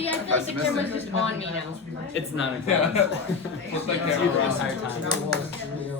See, I feel like the camera's just on me now. It's not a Flip the It's you the entire time.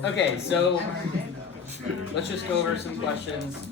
Okay, so let's just go over some questions.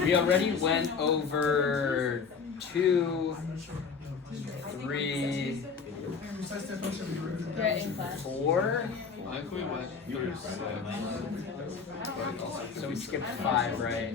We already went over 2, 3, Yeah, in class. 4. I think we went through 6. So we skipped 5, right?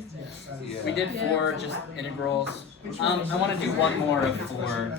Yeah. We did 4, just integrals. I want to do one more of 4.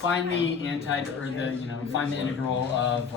Find the find the integral of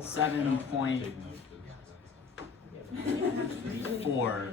7.4.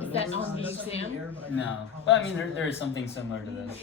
Is that on the exam? No, but I mean there is something similar to this.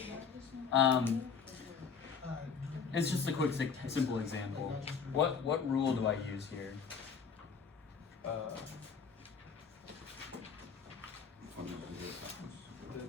It's just a quick, simple example. What rule do I use here? The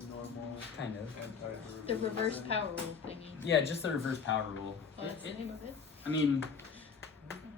normal Kind of. antiderivative. The reverse power rule thingy. Yeah, just the reverse power rule. Oh, that's the name of it? I mean,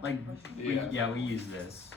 like, Yeah. we use this.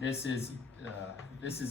This is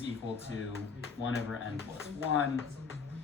equal to 1 over n plus 1,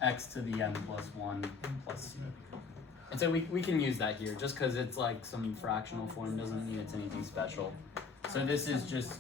x to the n plus 1 plus c. And so we can use that here, just because it's like some fractional form, doesn't mean it's anything special. So this is just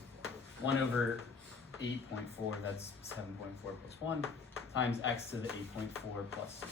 1 over 8.4, that's 7.4 plus 1, times x to the 8.4 plus c.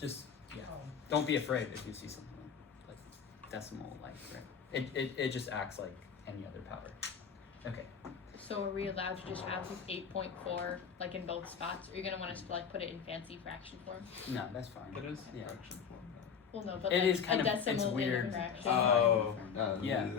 Just, yeah, don't be afraid if you see something like decimal, like, right? It just acts like any other power. Okay. So are we allowed to just have this 8.4 like in both spots? Or are you gonna want us to like put it in fancy fraction form? No, that's fine. It is Yeah. fraction form now. Well, no, but It like is kind a of- it's decimal in a weird. fraction. Oh. Yeah. No.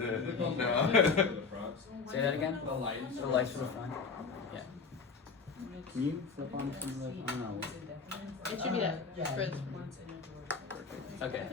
Say that again? The lights for the front? Yeah. Can you flip on some of the, I don't know. It should be that for this Okay.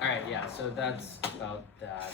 Alright, yeah, so that's about that.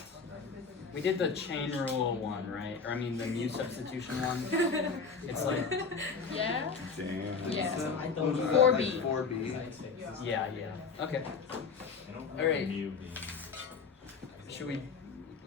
We did the chain rule one, right? Or I mean the mu substitution one. It's like, Yeah? Damn. Yeah. So, 4B. 4B. yeah. Okay. Alright. Should we,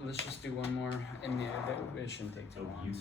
let's just do one more. I mean, it shouldn't take too long.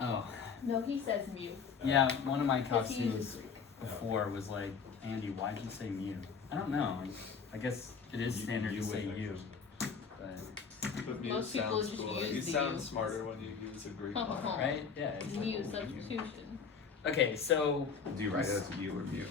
Oh. No, he says mu. Yeah, one of my Because he costumes uses Greek. before was like, Andy, why'd you say mu? I don't know. I guess it is standard to say you. But, But mu Most people sounds just cooler. use You the sound U. smarter when you use a Greek one. right? Yeah. It's like, Mu oh, substitution. okay, so. Do you write it as U or mu?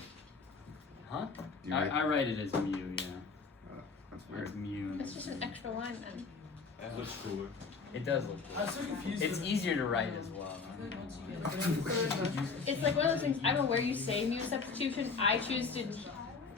Huh? Do you write? I write it as mu, yeah. That's weird. It's mu. It's just an extra line then. It looks cooler. It does look I was cool. so confused. It's easier to write as well. It's like one of those things, I don't know where you say mu substitution. I choose to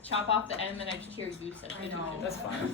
chop off the M and I just hear U substitution. That's fine.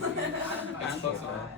That's close enough.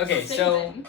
Okay, Same so thing.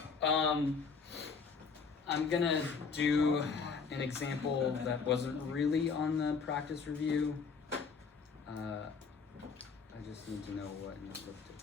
I'm gonna do an example that wasn't really on the practice review. I just need to know what an elliptic is.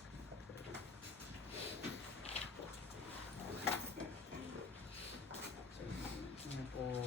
So an example.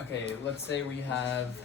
Okay, let's say we have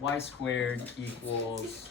y squared equals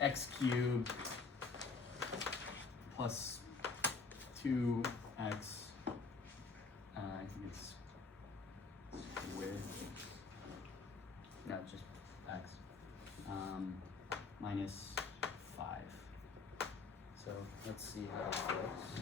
x cubed plus 2x, I think it's with, no, just x, minus 5. So let's see how this looks.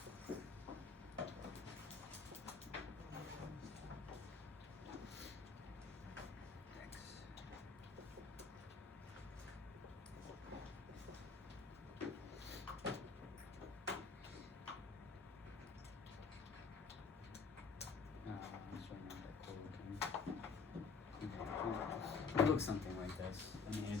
It looks something like this. I mean,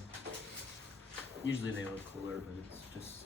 usually they look cooler, but it's just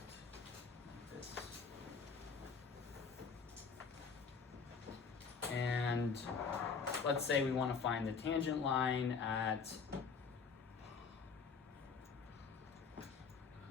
like this. And let's say we want to find the tangent line at,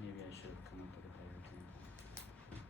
maybe I should have come up with a better example.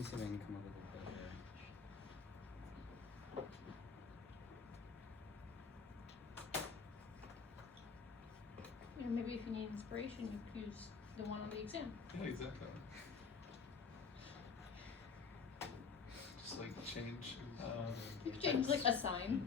me see if I can come up with a better. You know, maybe if you need inspiration, you could use the one on the exam. Yeah, exactly. Just like change. You could change like a sign.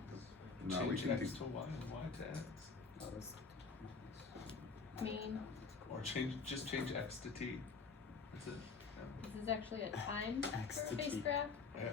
No, we change can do. X to Y and Y to X. Oh, this. Mean. Or just change X to T. That's it. This is actually a time X to space T. graph. Yeah.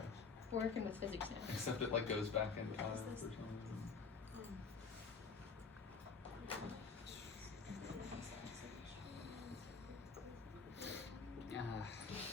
We're working with physics now. Except it like goes back in time or something.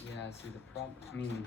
Yeah, see the problem. I mean,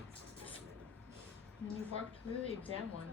And you've worked through the exam one.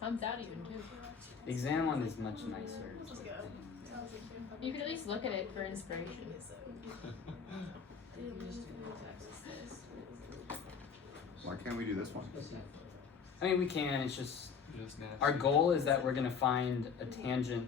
Comes out even too. the exam one is much nicer. You could at least look at it for inspiration. Why can't we do this one? I mean, we can. It's just Just nasty. our goal is that we're gonna find a tangent.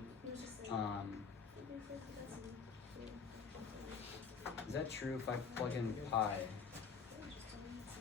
Is that true? If I plug in pi,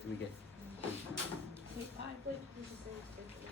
do we get? Wait, pi.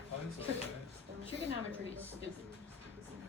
Why is it right? Trigonometry is stupid.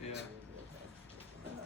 Yeah.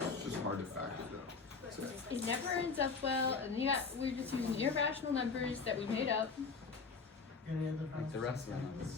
It's just hard to factor though. So, It never ends up well, and we're just using irrational numbers that we made up. Like the rest of the numbers.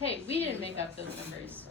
Hey, we didn't make up those numbers.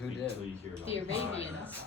Who did? The Arabians.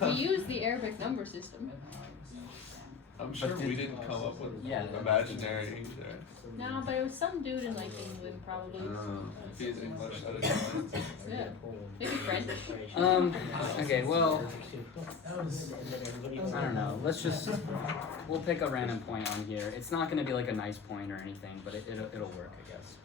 We used the Arabic number system. I'm sure But we did- didn't come up with Yeah. imaginary either. No, but it was some dude in like England probably. If he is English, that is fine. Yeah. Maybe French. Okay, well, I don't know. We'll pick a random point on here. It's not gonna be like a nice point or anything, but it'll work, I guess.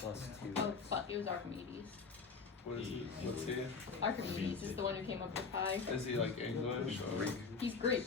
Plus 2. Oh fuck, it was Archimedes. What is it? What's he? Archimedes is the one who came up with pi. Is he like English or? Greek. He's Greek.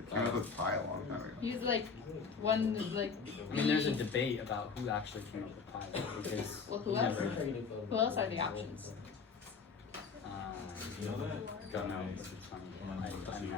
It came up with pi a long time ago. He's like one like. I mean, there's a debate about who actually came up with pi, though, because Well, who you else? never. Who else are the options? Don't know. It's funny.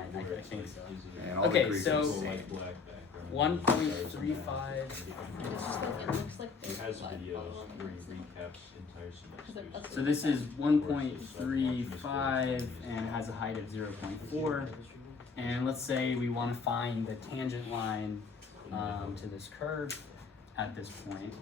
I think so. And all the Okay, Greeks so are same. 1.35. It's just like it looks like He this. has but- videos where he recaps entire semesters. So this is 1.35 and has a height of 0.4. And let's say we want to find the tangent line to this curve at this point.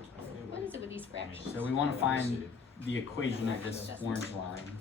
What is it with these fractions? So we want to find the equation of this orange line.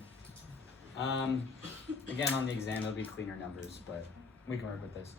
Again, on the exam, it'll be cleaner numbers, but we can work with this.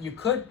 You could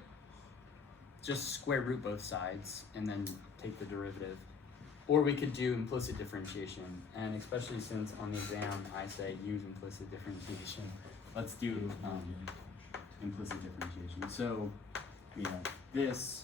just square root both sides and then take the derivative. Or we could do implicit differentiation, and especially since on the exam I say use implicit differentiation, let's do implicit differentiation. So we have this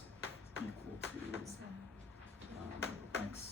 equal to x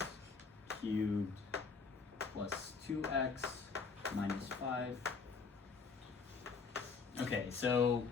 cubed plus 2x minus 5. Okay, so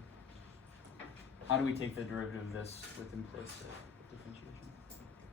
how do we take the derivative of this with implicit differentiation?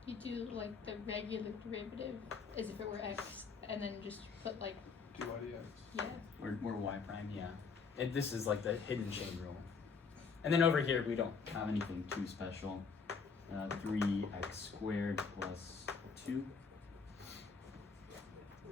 You do like the regular derivative as if it were x, and then just put like dy dx. yeah. Or y prime, yeah. This is like the hidden chain rule. And then over here we don't have anything too special. 3x squared plus 2.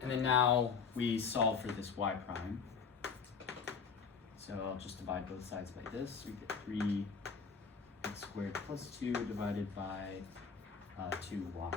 And then now we solve for this y prime. So I'll just divide both sides by this. We get 3x squared plus 2 divided by 2y.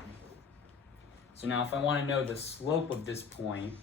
So now if I want to know the slope of this point,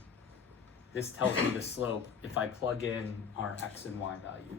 this tells me the slope if I plug in our x and y value.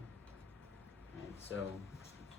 Right, so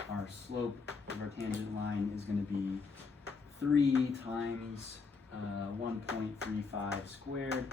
our slope of our tangent line is going to be 3 times 1.35 squared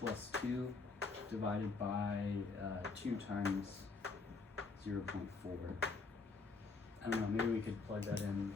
plus 2 divided by 2 times 0.4. I don't know, maybe we could plug that in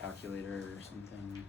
calculator or something.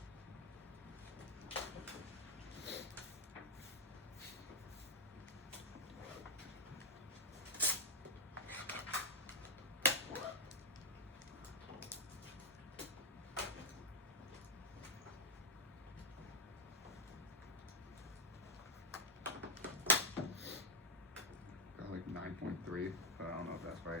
That's right.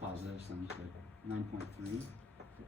Positive, so I'm just like 9.3.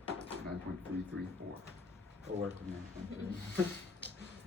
9.334. We'll work with 9.3.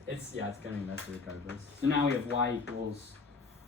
It's gonna be messy regardless. So now we have y equals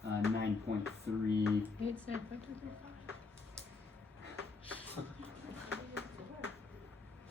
9.3. It's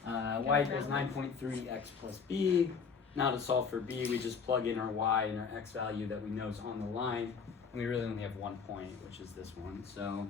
9.235. Y equals 9.3 x plus b. Now to solve for b, we just plug in our y and our x value that we know is on the line. And we really only have 1 point, which is this one. So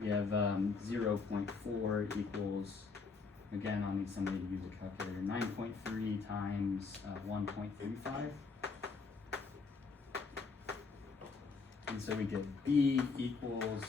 we have 0.4 equals, again, I'll need somebody to use a calculator, 9.3 times 1.35. And so we get b equals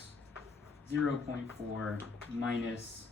0.4 minus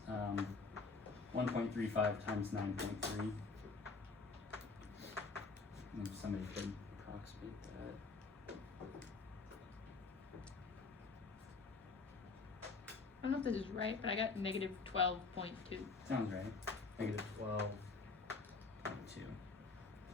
1.35 times 9.3. And if somebody could approximate that. I don't know if this is right, but I got negative 12.2. Sounds right. Negative 12.2.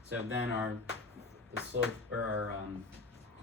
So then the slope, or our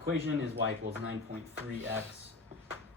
equation is y equals 9.3x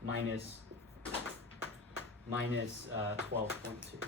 minus 12.2.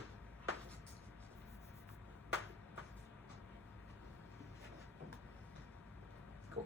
Cool.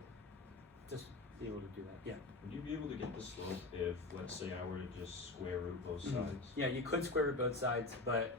Just be able to do that. Yeah. Would you be able to get the slope if, let's say, I were to just square root both sides? Yeah, you could square root both sides, but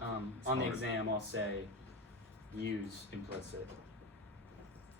on the hard. exam I'll say use implicit.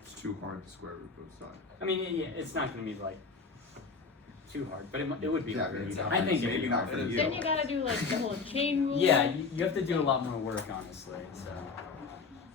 It's too hard to square root both sides. I mean, yeah, it's not going to be like too hard, but it would be. Yeah, for you. it's I think maybe it'd be not for you. Then you gotta do like the whole chain rule. Yeah, you have to do a lot more work, honestly. So,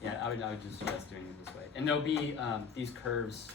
yeah, I would just suggest doing it this way. And there'll be these curves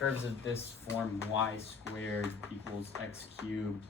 of this form: y squared equals x cubed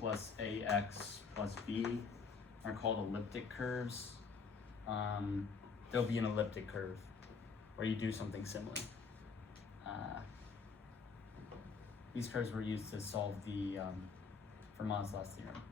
plus ax plus b are called elliptic curves. There'll be an elliptic curve where you do something similar. These curves were used to solve the Fermat's last theorem.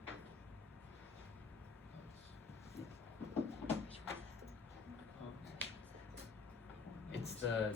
It's the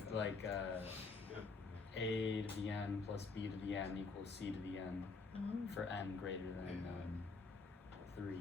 a to the n plus b to the n equals c to the n for n greater than 3.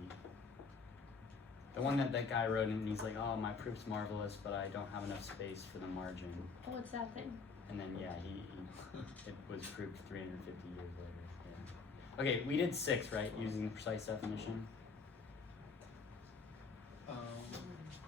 The one that guy wrote and he's like, oh, my proof's marvelous, but I don't have enough space for the margin. Oh, it's that thing. And then it was proved 350 years later. Yeah. Okay, we did 6, right? Using the precise definition.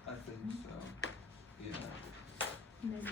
I think so. Yeah, And then,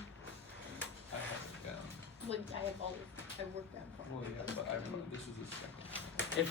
I have it down. like, I have all this, I worked down for Well, yeah, but this was the second.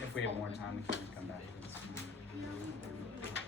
If we have more time, we can just come back to this.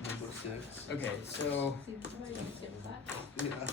Number 6. Okay, so See, this is why you don't skip that. Yeah.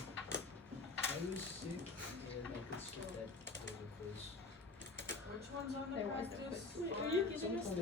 Which one's on the There was a practice? quick- Wait, are you giving us the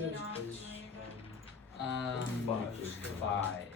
five.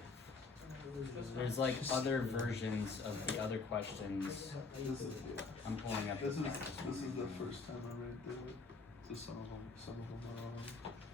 There's like other versions of the other questions. I'm pulling up. This the is practice this is one. the first time I read through it. So some of them are wrong,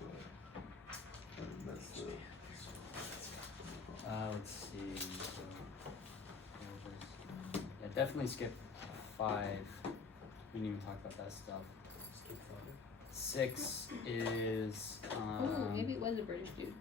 but that's the. Let's see. So, yeah, definitely skip 5. We didn't even talk about that stuff. 6 is Ooh, maybe it was a British dude.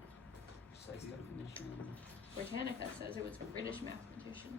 precise definition. Britannica says it was a British mathematician.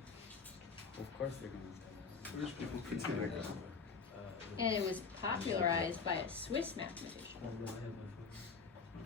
Well, of course they're gonna say British people can do Britannica. that. And it was popularized by a Swiss mathematician.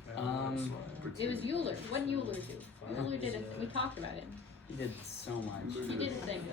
Okay, Um, that's why. It was Euler. What did Euler do? Euler did we talked about him. that. He did so much. He did a thing.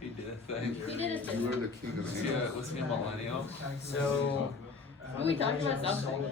He did a thing. He did a You thing. are the king of Was angels. he a millennial? So We talked about something.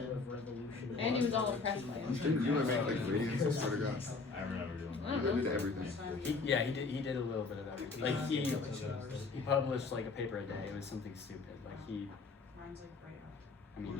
And he was all impressed by him. Didn't you make like videos? I swear to God. I remember doing I that. don't I did know. everything. he did a little bit of everything. Like he published like a paper a day. It was something stupid. Like Mine's like right up. I mean,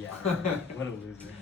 yeah, Loser. what a loser.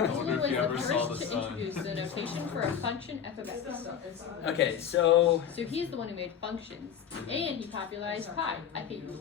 I wonder Euler if was you the ever saw the first to sun. introduce the notation for a function f of x. Okay, so So he's the one who made functions, and he popularized pi. I hate Euler.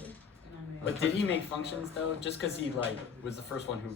but did he make functions though? Just because he like was the first one who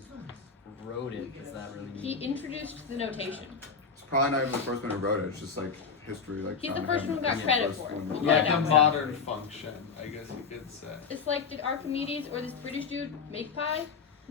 wrote it, does that really He mean? introduced the notation. It's probably not even the first one who wrote it. It's just like history. Like He's the found first him one who got as the credit first for it. one. We'll Like find a out. modern function, I guess you could say. It's like, did Archimedes or this British dude make pi?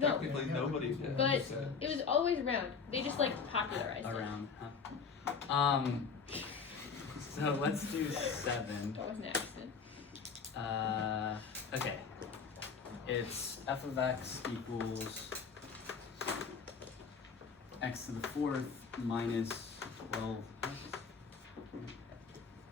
No, Technically, nobody did. but it was always around. They just like popularized it. Around, huh? So let's do 7. That was an accident. Okay. It's f of x equals x to the 4th minus 12x.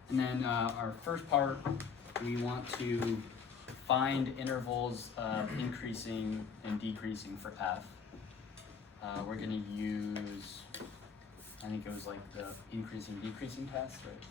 And then our first part, we want to find intervals of increasing and decreasing for f. We're going to use, I think it was like the increasing decreasing test, right?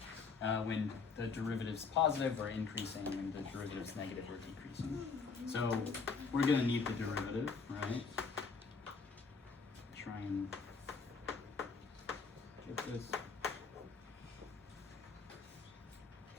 When the derivative's positive, we're increasing. When the derivative's negative, we're decreasing. So we're going to need the derivative, right? Try and get this.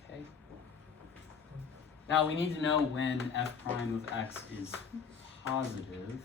Okay. Now we need to know when f prime of x is positive.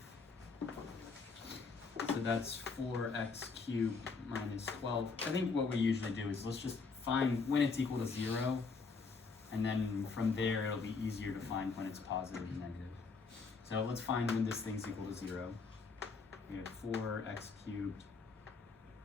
So that's 4x cubed minus 12. I think what we usually do is let's just find when it's equal to 0, and then from there it'll be easier to find when it's positive and negative. So let's find when this thing's equal to 0. We have 4x cubed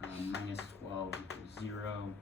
minus 12 equals 0.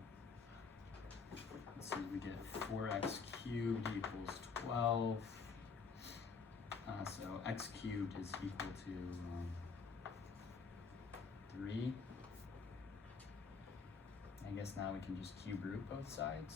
Let's see, we get 4x cubed equals 12. So x cubed is equal to 3. I guess now we can just cube root both sides.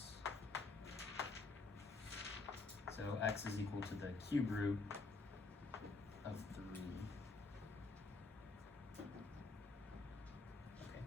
So x is equal to the cube root of 3. Okay.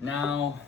Now,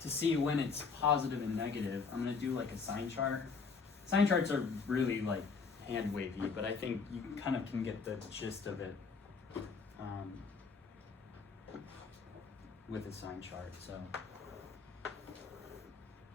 to see when it's positive and negative, I'm going to do like a sign chart. Sign charts are really like hand wavy, but I think you kind of can get the gist of it with a sign chart. So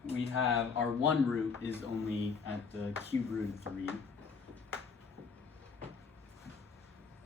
we have our one root is only at the cube root of 3.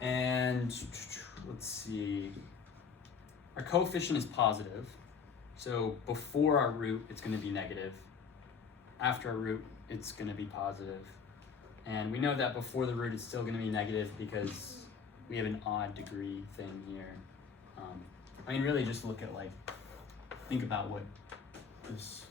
And let's see, our coefficient is positive. So before our root, it's going to be negative. After our root, it's going to be positive. And we know that before the root, it's still going to be negative because we have an odd degree thing here. I mean, really just look at like, think about what this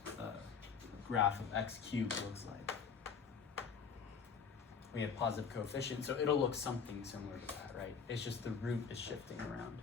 graph of x cubed looks like. We have positive coefficient, so it'll look something similar to that, right? It's just the root is shifting around.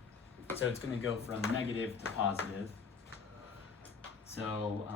So it's going to go from negative to positive. So,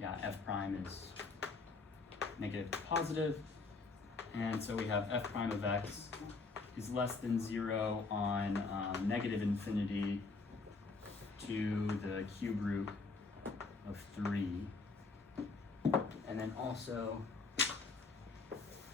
yeah, f prime is negative to positive. And so we have f prime of x is less than 0 on negative infinity to the cube root of 3. And then also,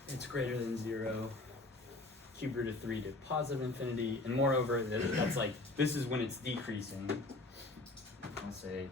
it's greater than 0, cube root of 3 to positive infinity. And moreover, that's like, this is when it's decreasing. I'll say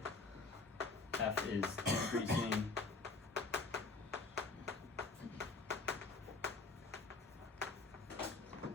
f is decreasing.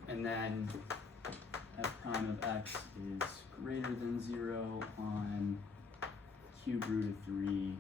And then f prime of x is greater than 0 on cube root of 3,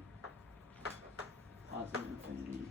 positive infinity.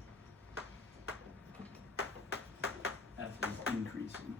F is increasing.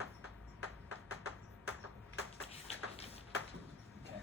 Okay.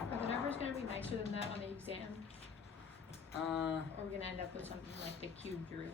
Are the numbers going to be nicer than that on the exam? Or are we going to end up with something like the cubed root?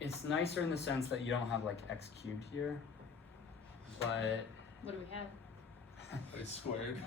It's nicer in the sense that you don't have like x cubed here, but What do we have? It's squared.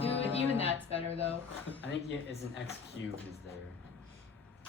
Dude, even that's better though. I think is an x cubed is there,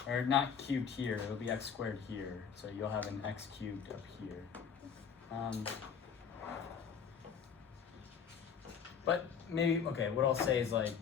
or not cubed here. It'll be x squared here, so you'll have an x cubed up here. But maybe okay. What I'll say is like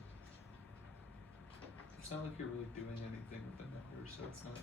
It's not like you're really doing anything with the numbers, so it's not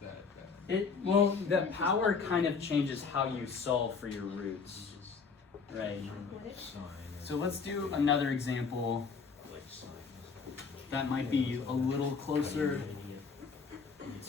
that bad. the power kind of changes how you solve for your roots, right? So let's do another example that might be a little closer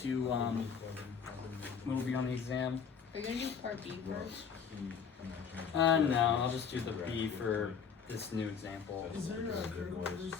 to what will be on the exam. Are you going to do part B first? No, I'll just do the B for this new example. Is there critical numbers?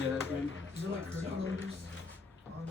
Yeah, that again. Is there like critical numbers It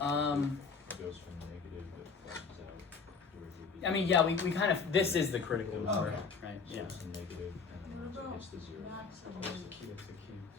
goes from negative, it flattens out. Where it would be- I mean, yeah, we kind of, this is the critical Goes number, from- right, So yeah. it's a negative, and then once it gets to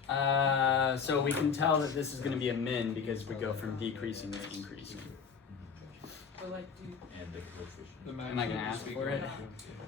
zero. So we can tell that this is gonna be a min because we go from decreasing to increasing. Or like, do you, And the coefficient. Am I gonna ask for it?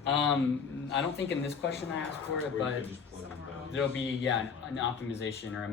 I don't think in this question I asked for it, Or you but could just plug in values. there'll be, yeah, an optimization or a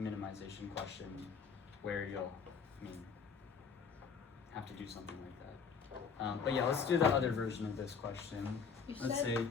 minimization question where you'll, have to do something like that. But yeah, let's do the other version of this question. You Let's said, say,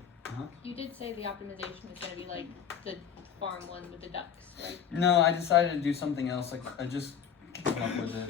you did say the optimization was gonna be like the farm one with the ducks, right? no, I decided to do something else, like, I just came up with it.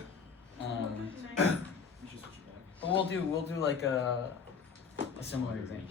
But we'll do like a similar thing.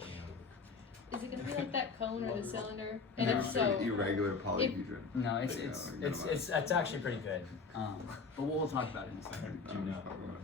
Is it gonna be like that cone or the cylinder? And No. if so, Irregular polyhedron. No, it's There you it's go, it's minimize. it's actually pretty good. But we'll talk about it in a second. Do you not remember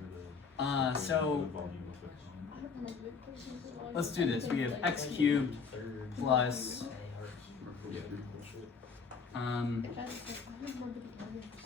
the? So the volume of it? I don't remember the equations as well. let's do this. We have x cubed plus Yeah. It has, like, I don't remember the area for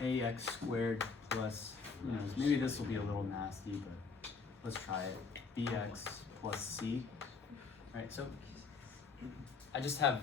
some- ax squared plus, maybe this will be a little nasty, but let's try it. Bx plus c. Right, so I just have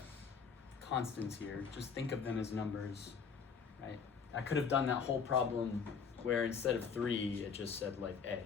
constants here. Just think of them as numbers, right? I could have done that whole problem where instead of 3, it just said like a.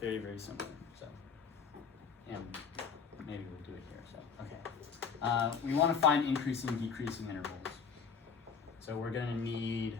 Very, very similar, so. And maybe we'll do it here, so, okay. We want to find increasing and decreasing intervals. So we're gonna need,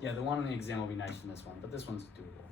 yeah, the one on the exam will be nicer than this one, but this one's doable.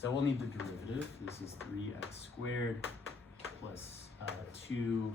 So we'll need the derivative. This is 3x squared plus 2ax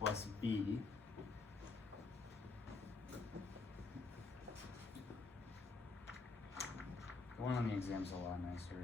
plus b. The one on the exam's a lot nicer.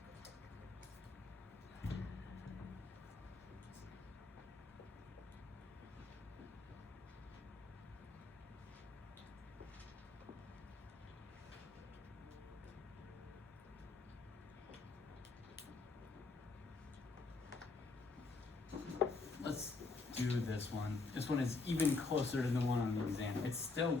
Let's do this one. This one is even closer to the one on the exam. It's still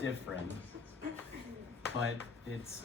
different, but it's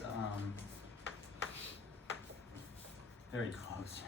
very close.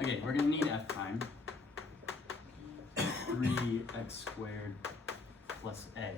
Okay, we're gonna need f prime. 3x squared plus a.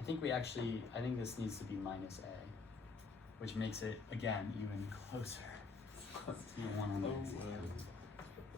I think this needs to be minus a, which makes it, again, even closer to the one on the exam.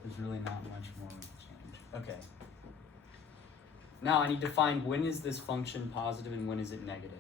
There's really not much more to change. Okay. Now I need to find when is this function positive and when is it negative.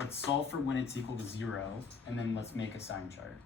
Let's solve for when it's equal to 0, and then let's make a sign chart.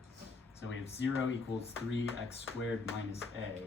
So we have 0 equals 3x squared minus a.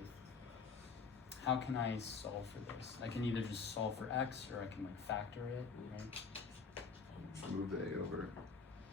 How can I solve for this? I can either just solve for x, or I can like factor it, right? Move the a over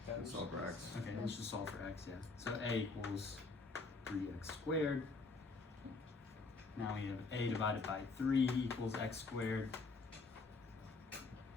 and solve for x. Okay, let's just solve for x, yeah. So a equals 3x squared. Now we have a divided by 3 equals x squared.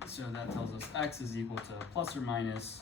So that tells us x is equal to plus or minus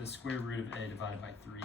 the square root of a divided by 3.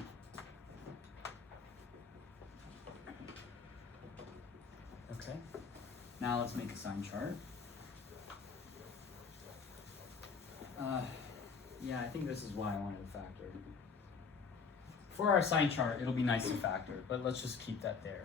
Okay. Now let's make a sign chart. Yeah, I think this is why I wanted to factor. For our sign chart, it'll be nice to factor, but let's just keep that there.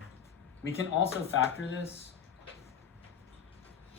We can also factor this.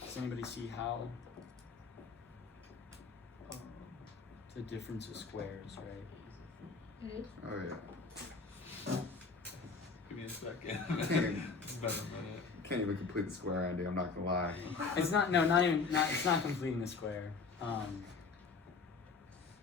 Does anybody see how? The difference of squares, right? It is. Oh yeah. Give me a second. It's been a minute. Can't even complete the square, Andy. I'm not gonna lie. It's not it's not completing the square.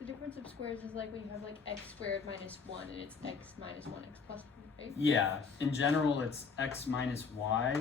The difference of squares is like when you have like x squared minus 1 and it's x minus 1x plus 1, right? Yeah, in general it's x minus y,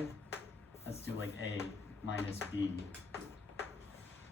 let's do like a minus b,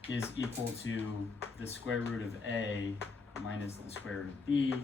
is equal to the square root of a minus the square root of b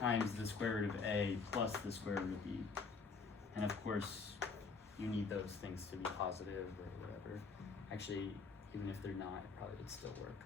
times the square root of a plus the square root of b. And of course, you need those things to be positive or whatever. Actually, even if they're not, it probably would still work.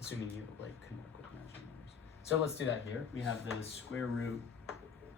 Assuming you like can work with imaginary numbers. So let's do that here. We have the square root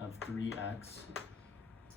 of 3x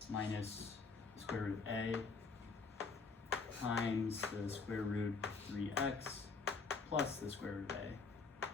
minus square root a times the square root of 3x plus the square root of a.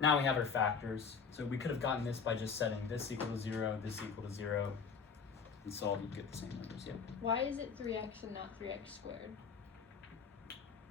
Now we have our factors. So we could have gotten this by just setting this equal to 0, this equal to 0, and solve, you get the same numbers. Yeah. Why is it 3x and not 3x squared?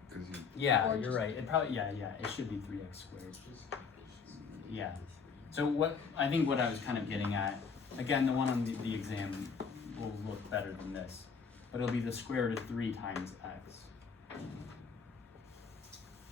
Because you Yeah, Or you're just- right. It probably it should be 3x squared. Yeah. So what I think what I was kind of getting at, again, the one on the exam will look better than this, but it'll be the square root of 3 times x,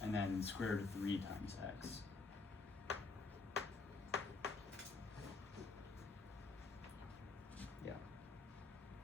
and then square root of 3 times x. Yeah.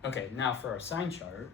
Okay, now for our sign chart.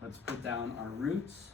Let's put down our roots.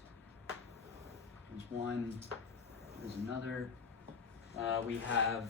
There's one, there's another. We have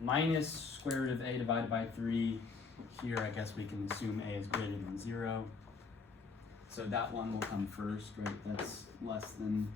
minus square root of a divided by 3. Here, I guess we can assume a is greater than 0. So that one will come first, right? That's less than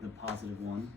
the positive one.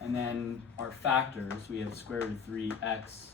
And then our factors, we have square root of 3x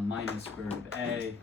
minus square root of a,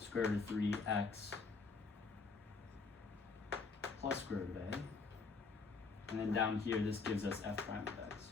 square root of 3x plus square root of a. And then down here, this gives us f prime of x.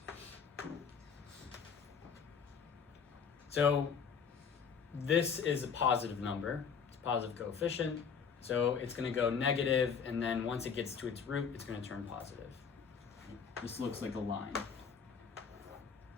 So this is a positive number. It's a positive coefficient. So it's going to go negative, and then once it gets to its root, it's going to turn positive. This looks like a line.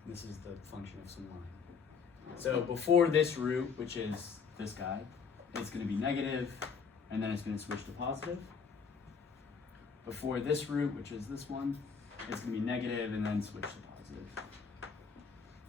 This is the function of some line. So before this root, which is this guy, it's going to be negative, and then it's going to switch to positive. Before this root, which is this one, it's going to be negative and then switch to positive.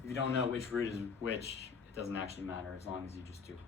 If you don't know which root is which, it doesn't actually matter as long as you just do. You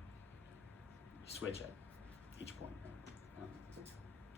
switch at each point. Right?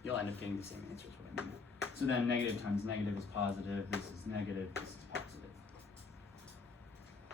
You'll end up getting the same answer is what I mean. So then negative times negative is positive, this is negative, this is positive.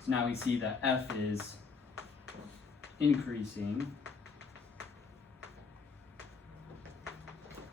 So now we see that f is increasing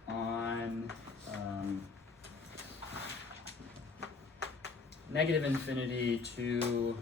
on negative infinity to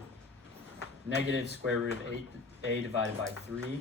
negative square root of a divided by 3,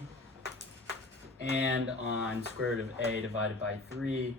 and on square root of a divided by 3,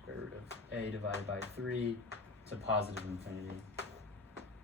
square root of a divided by 3 to positive infinity.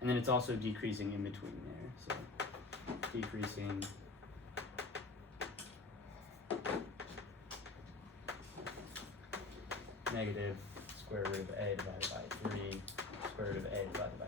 And then it's also decreasing in between there, so decreasing negative square root of a divided by 3, square root of a divided by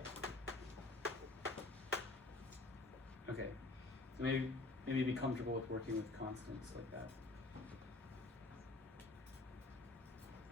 3. Okay, so maybe be comfortable with working with constants like that.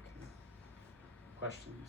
Okay. Questions?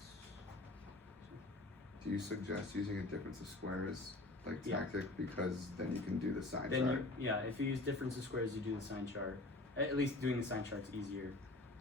do you suggest using a difference of squares like Yeah. tactic because then you can do the sign Then chart? if you use difference of squares, you do the sign chart. At least doing the sign chart's easier.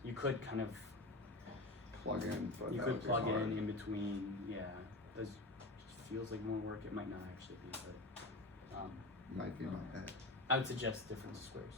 You could kind of Plug in, but you that could would be plug hard. in between. Yeah, it just feels like more work. It might not actually be, but Might be in my head. I would suggest difference of squares.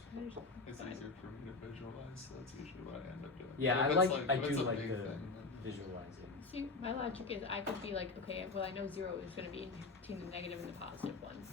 It's easier for me to visualize, so that's usually what I end up doing. Yeah, But I if like it's I if do it's a like big the thing, then- visualizing. See, my logic is I could be like, okay, well I know 0 is going to be in between the negative and the positive ones.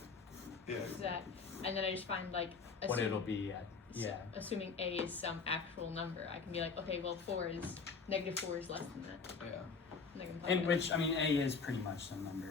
Yeah. Is that, and then I just find like, What it'll be at. Yeah. assuming a is some actual number, I can be like, okay, well negative 4 is less than that. Yeah. And I can plug And it in. which, I mean, A is pretty much some number,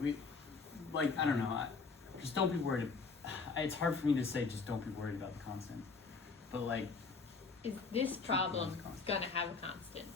right? I don't know, just don't be worried. It's hard for me to say just don't be worried about the constant. But like, Is this problem constant. gonna have a constant?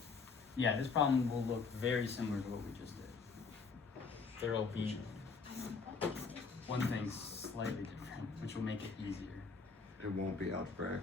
yeah, this problem will look very similar to what we just did. There'll be one thing slightly different, which will make it easier. It won't be algebraic,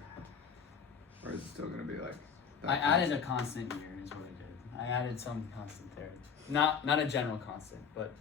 or is it still gonna be like? that I added a constant? constant here is what I did. I added some constant there. Not a general constant, but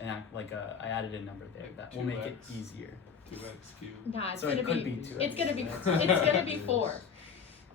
I added a number there that will make it 2x. easier. 2x cubed. Nah, it's So gonna it could be, be 2x. it's gonna be 4.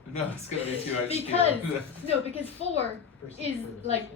No, it's gonna be 2x Because cubed. no, because 4 is like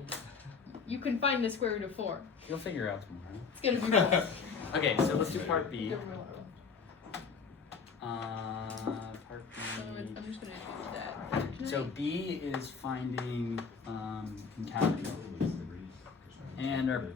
you can find the square root of 4. You'll figure it out tomorrow. It's gonna be 4. Okay, so let's do part B. Part So B. I'm just gonna do that. So B is finding concavity and our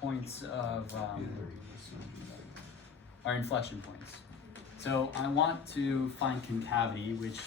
points of our inflection points. So I want to find concavity, which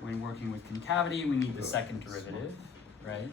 when working with concavity, we need the second derivative, right?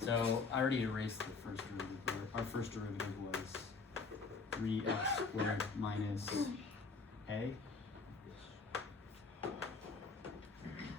So I already erased the first derivative. Our first derivative was 3x squared minus a.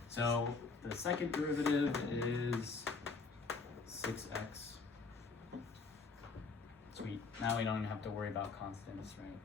So the second derivative is 6x. Sweet. Now we don't even have to worry about constants, right?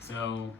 So,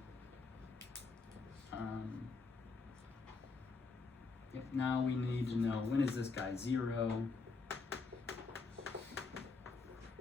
yep, now we need to know, when is this guy 0?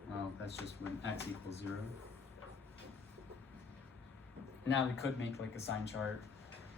Well, that's just when x equals 0. Now we could make like a sign chart.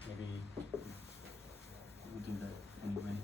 Maybe we'll do that anyway.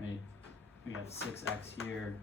Right, we have 6x here.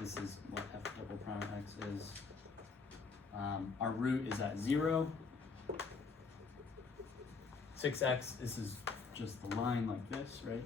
This is what f double prime x is. Our root is at 0. 6x, this is just the line like this, right?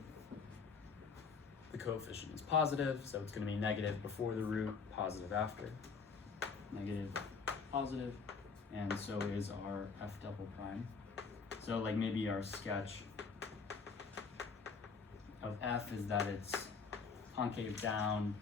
The coefficient is positive, so it's going to be negative before the root, positive after. Negative, positive, and so is our f double prime. So like maybe our sketch of f is that it's concave down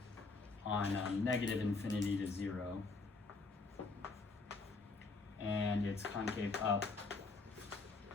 on negative infinity to 0, and it's concave up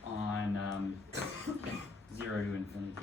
on 0 to infinity.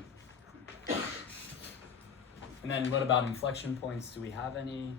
And then what about inflection points? Do we have any?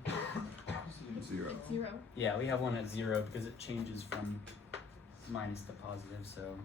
0. 0. Yeah, we have one at 0 because it changes from minus to positive, so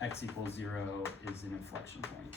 x equals 0 is an inflection point.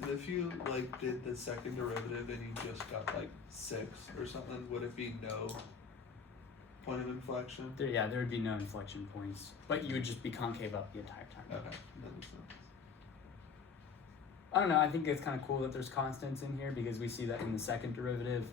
And if you like did the second derivative and you just got like 6 or something, would it be no point of inflection? There would be no inflection points, but you would just be concave up the entire time. Okay, that makes sense. I don't know, I think it's kind of cool that there's constants in here because we see that in the second derivative,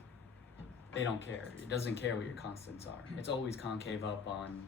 they don't care. It doesn't care what your constants are. It's always concave up on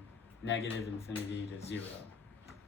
negative infinity to 0,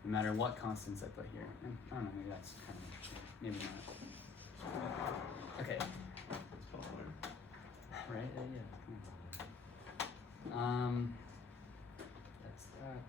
no matter what constants I put here. And I don't know, maybe that's kind of interesting. Maybe not. Okay. It's taller. Right, yeah. That's that.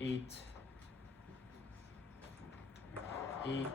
8. 8.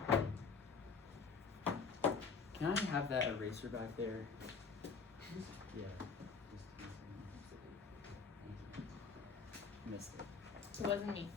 Can I have that eraser back there? Yeah. Missed it. It wasn't me.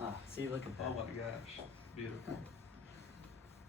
Ah, see, look at that. Oh my gosh, beautiful.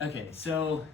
Okay, so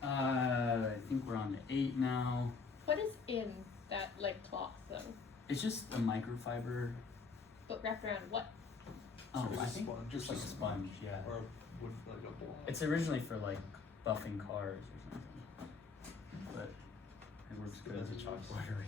I think we're on to 8 now. What is in that like cloth though? It's just a microfiber. But wrapped around what? Oh, Just I a think sponge or just like a something. sponge, yeah. Or would like a block. It's originally for like buffing cars or something, but it works good as a chalkboard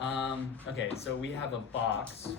eraser. Okay, so we have a box,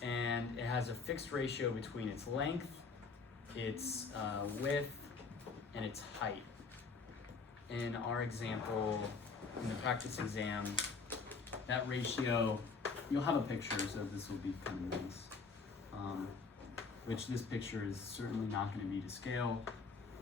and it has a fixed ratio between its length, its width, and its height. In our example, in the practice exam, that ratio, you'll have a picture, so this will be kind of nice. Which this picture is certainly not going to be to scale,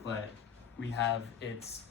but we have its,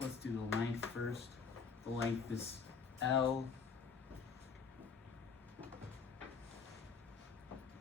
let's do the length first. The length is L.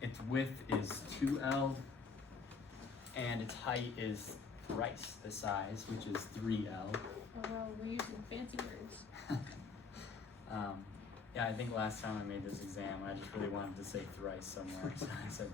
Its width is 2L, and its height is thrice the size, which is 3L. Oh well, we're using fancy words. Yeah, I think last time I made this exam, I just really wanted to say thrice somewhere, so I said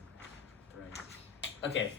thrice. Okay,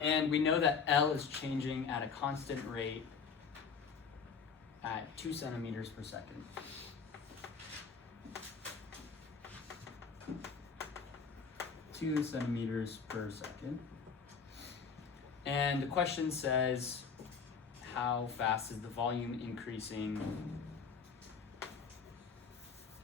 and we know that L is changing at a constant rate at 2 centimeters per second. 2 centimeters per second. And the question says, how fast is the volume increasing?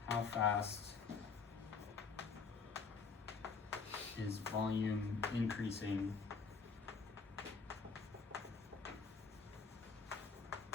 How fast is volume increasing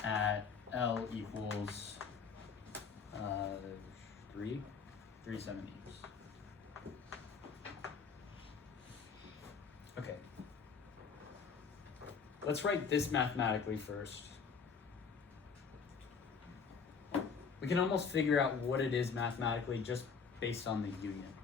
at L equals 3 centimeters. Okay. Let's write this mathematically first. We can almost figure out what it is mathematically just based on the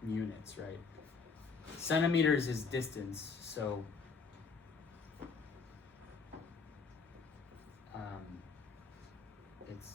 units, right? Centimeters is distance, so it's,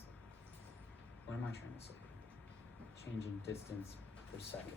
what am I trying to say? Changing distance per second.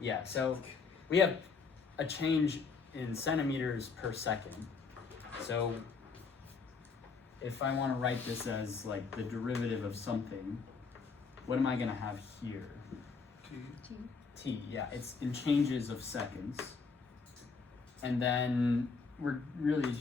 Yeah, so we have a change in centimeters per second. So if I want to write this as like the derivative of something, what am I going to have here? T, yeah, it's in changes of seconds. And then we're really,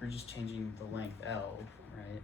we're just changing the length L, right?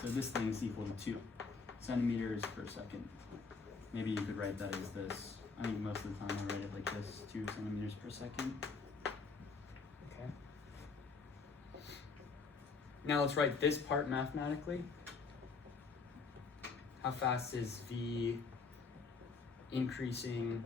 So this thing is equal to 2 centimeters per second. Maybe you could write that as this. I think most of the time I write it like this, 2 centimeters per second. Okay. Now let's write this part mathematically. How fast is V increasing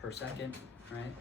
per second, right?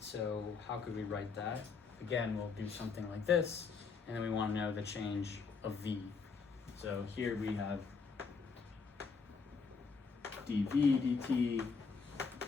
So how could we write that? Again, we'll do something like this, and then we want to know the change of V. So here we have dV dt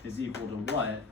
is equal to what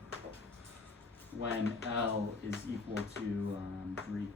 when L is equal to 3.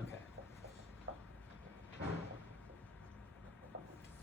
Okay.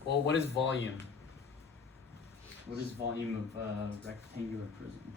Well, what is volume? What is volume of a rectangular prism?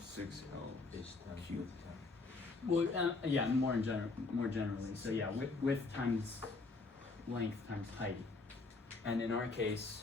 6L. Base times width times. Well, yeah, more generally. So yeah, width times length times height. And in our case,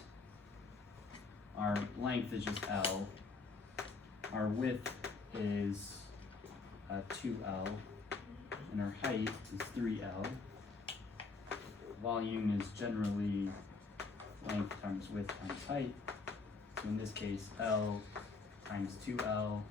our length is just L. Our width is 2L, and our height is 3L. Volume is generally length times width times height. So in this case, L times 2L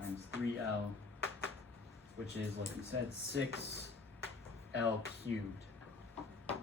times 3L, which is, like we said, 6L cubed. Okay.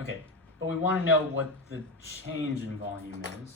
Okay, but we want to know what the change in volume is.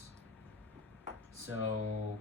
So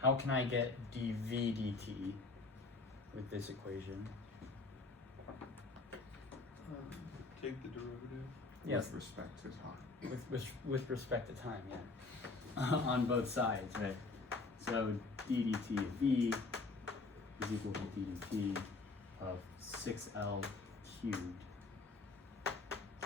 how can I get dV dt with this equation? Take the derivative. Yes. With respect to time. With respect to time, yeah. On both sides, right? So d dt of v is equal to d dt of 6L cubed.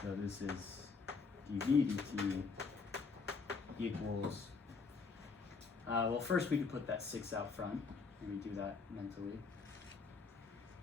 So this is dV dt equals, well, first we could put that 6 out front, and we do that mentally.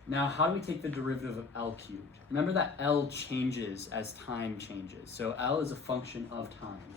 Now, how do we take the derivative of L cubed? Remember that L changes as time changes. So L is a function of time.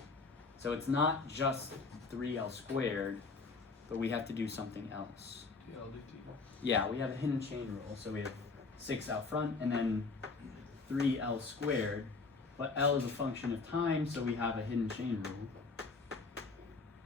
So it's not just 3L squared, but we have to do something else. dl dt. Yeah, we have a hidden chain rule. So we have 6 out front and then 3L squared. But L is a function of time, so we have a hidden chain rule.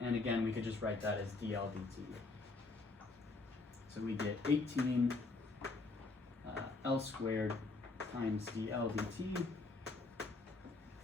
And again, we could just write that as dl dt. So we get 18 L squared times dl dt.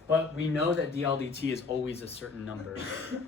But we know that dl dt is always a certain number.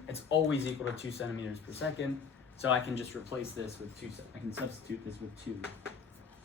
It's always equal to 2 centimeters per second. So I can just replace this with 2. I can substitute this with 2.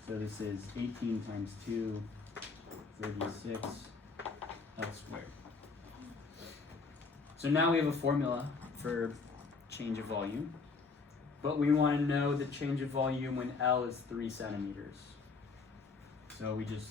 So this is 18 times 2, 36 L squared. So now we have a formula for change of volume. But we want to know the change of volume when L is 3 centimeters. So we just,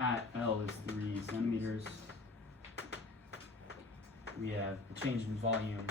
at L is 3 centimeters, we have the change in volume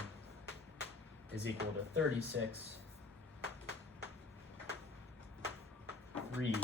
is equal to 36 3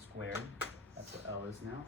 squared. That's what L is now.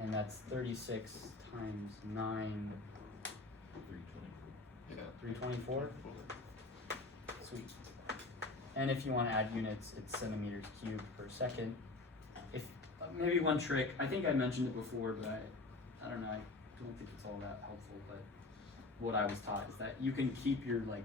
And that's 36 times 9, 324. Sweet. And if you want to add units, it's centimeters cubed per second. If maybe one trick, I think I mentioned it before, but I don't know, I don't think it's all that helpful, but what I was taught is that you can keep your like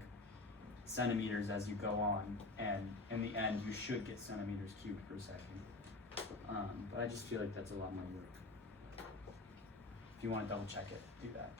centimeters as you go on, and in the end you should get centimeters cubed per second. But I just feel like that's a lot more work. If you want to double check it, do that.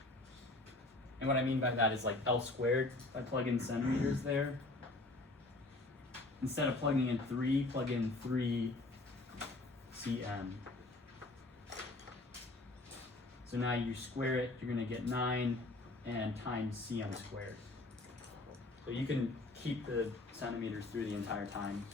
And what I mean by that is like L squared, if I plug in centimeters there, instead of plugging in 3, plug in 3 cm. So now you square it, you're gonna get 9 and times cm squared. So you can keep the centimeters through the entire time.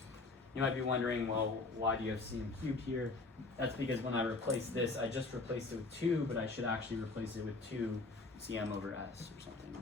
You might be wondering, well, why do you have cm cubed here? That's because when I replace this, I just replaced it with 2, but I should actually replace it with 2 cm over s or something.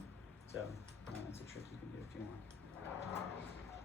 So that's a trick you can do if you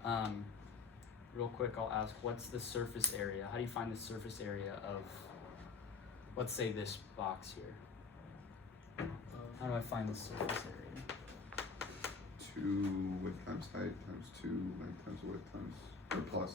want. Real quick, I'll ask, what's the surface area? How do you find the surface area of, let's say, this box here? How do I find the surface area? 2 width times height times 2 length times width times, or plus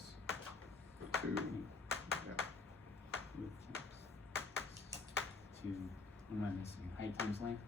2, yeah. 2, what am I missing? Height times length?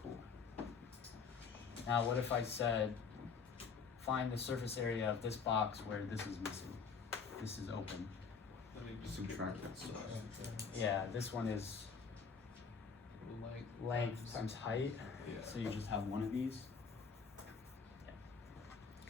Cool. Now what if I said, find the surface area of this box where this is missing. This is open. Let me just Subtract that. Yeah, this one is length times height. Yeah. So you just have one of these.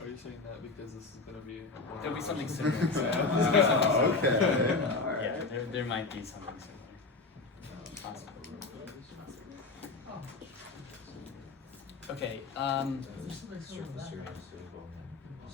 Are you saying that because this is gonna be? There'll be something similar. Okay. Alright. Yeah, there might be something similar. Possibly. Okay,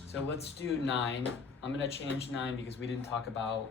so let's do 9. I'm gonna change 9 because we didn't talk about,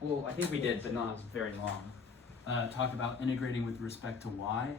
well, I think we did, but not very long. Talk about integrating with respect to y.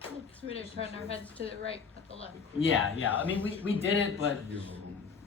Because we're gonna turn our heads to the right, not the left. Yeah, I mean, we did it, but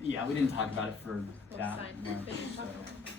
yeah, we didn't talk about it for Both that sides. long. They didn't talk about it.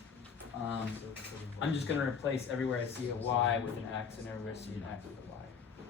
I'm just gonna replace everywhere I see a y with an x and everywhere I see an x with a y.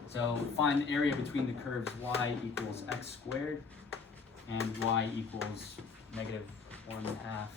So find the area between the curves y equals x squared and y equals negative 1/2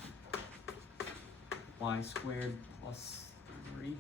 y squared plus 3.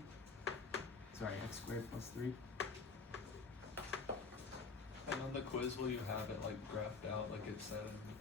Sorry, x squared plus 3. And on the quiz, will you have it like graphed out like it said?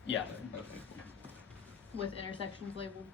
Yeah. Okay. With intersections labeled.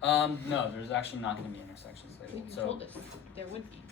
No, there's actually not gonna be intersections You labeled. told So us there would be.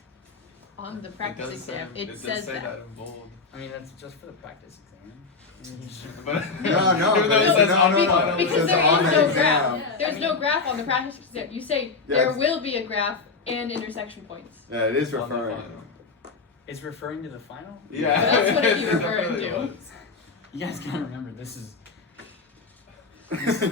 On the It practice does exam, say, it does says say that. that in bold. I mean that's just for the practice exam. But No, even though it but says no, on no, the no, final, it Because says there on is the no exam. graph. There's no graph on the practice exam. You say Yeah, there it's- will be a graph and intersection points. Yeah, it is on the referring. final. It's referring to the final? Yeah, That's what it'd be It referring definitely to. was. You guys gotta remember this is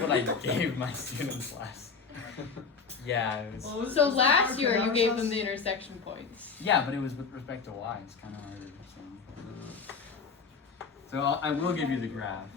what I gave my students last. Yeah, it was. So last year you gave them the intersection points. Yeah, but it was with respect to y. It's kind of harder. So I will give you the graph,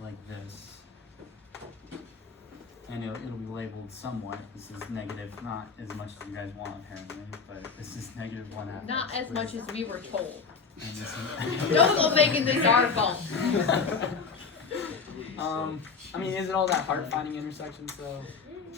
like this, and it'll be labeled somewhat. This is negative, not as much as you guys want apparently, but this is negative 1/2. Not as much as we were told. And this is Don't go making this our fault. I mean, is it all that hard finding intersections though?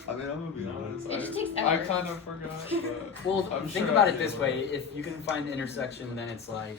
I mean, I'm gonna be honest. It just takes I effort. kind of forgot, but Well, I'm think sure about I'll it be this able way: to. if you can find the intersection, then it's like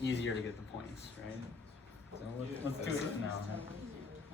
easier to get the points, right? So let's do it now.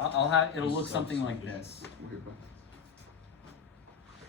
I'll have it'll look something like this. There'll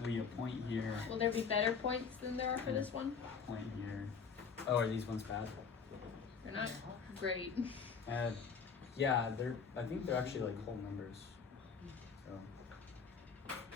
be a point here, Will there be better points than there are for this one? point here. Oh, are these ones bad? They're not great. Yeah, I think they're actually like whole numbers.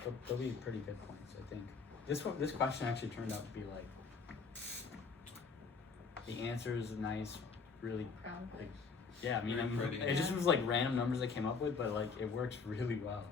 So they'll be pretty good points, I think. This question actually turned out to be like the answer is nice, really like yeah. I mean, Pretty. it just was like random numbers I came up with, but like it works really well.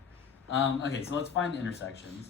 Okay, so let's find the intersections.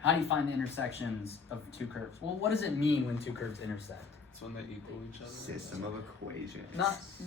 how do you find the intersections of two curves? Well, what does it mean when two curves intersect? It's when they equal each other. System of equations.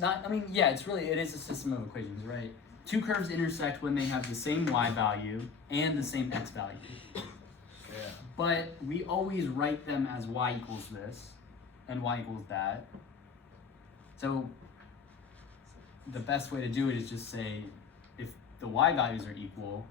I mean, yeah, it is a system of equations, right? Two curves intersect when they have the same y value and the same x value. Yeah. But we always write them as y equals this and y equals that. So the best way to do it is just say, if the y values are equal,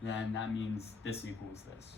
then that means this equals this.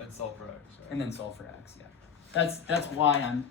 And solve for x, right? And then solve for x, yeah. That's why I'm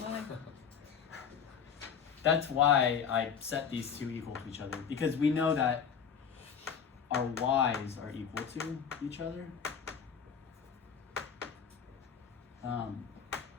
Well, that's why I set these two equal to each other, because we know that our y's are equal to each other.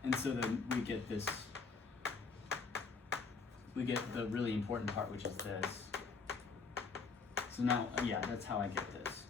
And so then we get this, we get the really important part, which is this. So now, yeah, that's how I get this.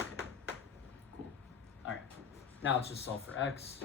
Okay, cool. All right, now let's just solve for x.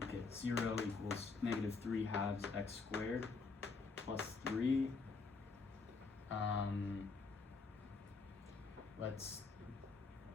We get 0 equals negative 3 halves x squared plus 3. Let's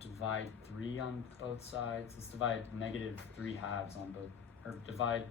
divide 3 on both sides. Let's divide negative 3 halves on both, or divide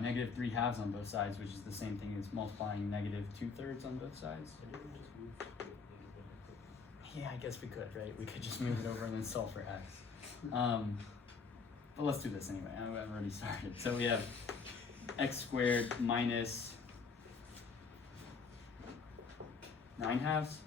negative 3 halves on both sides, which is the same thing as multiplying negative 2/3 on both sides. Yeah, I guess we could, right? We could just move it over and then solve for x. But let's do this anyway. I've already started. So we have x squared minus 9 halves?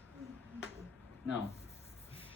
No.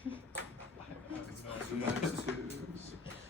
So minus 2.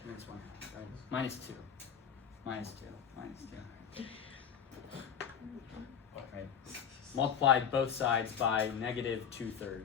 Minus 1 half, right? Minus 2. Minus 2. Minus 2. Right. Multiply both sides by negative 2/3.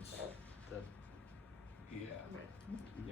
Yeah.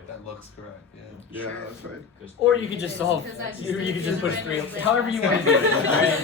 That looks correct, yeah. Yeah, that's right. Or you could just solve. Because I just You could just did push it 3. randomly. However you want to do it. Alright?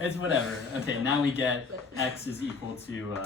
It's whatever. Okay, now we get x is equal to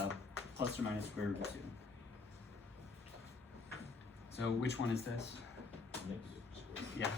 plus or minus square root of 2. So which one is this? Yeah.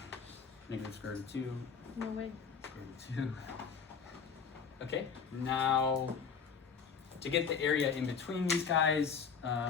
Negative square root of 2. no way. Square root of 2. Okay, now to get the area in between these guys,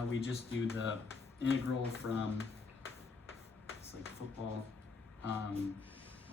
we just do the integral from, it's like football,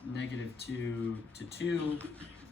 negative 2 to 2,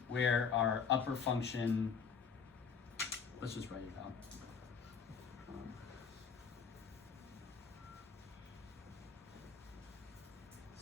where our upper function, let's just write it out.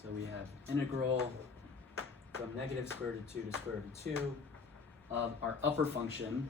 So we have integral from negative square root of 2 to square root of 2 of our upper function,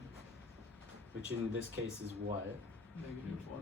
which in this case is what? Negative 1/2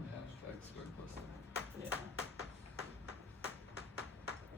x squared plus 3. Yeah.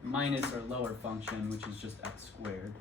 Minus our lower function, which is just x squared.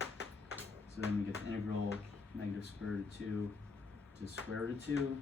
So then we get the integral negative square root of 2 to square root of 2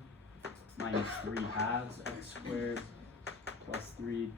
minus 3 halves x squared plus 3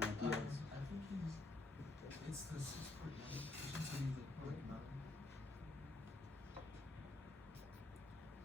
dx. It's the 6.9. You should tell me the 0.9.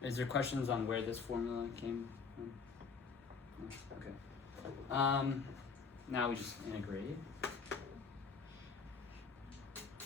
Is there questions on where this formula came from? No? Okay. Now we just integrate.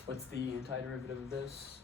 What's the antiderivative of this?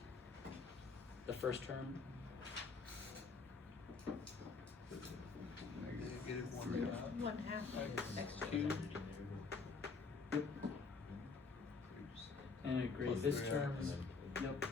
The first term? Negative 3. 1/2 x cubed. Integrate Plus this 3x. term. Yep.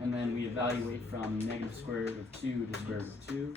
And then we evaluate from negative square root of 2 to square root of 2.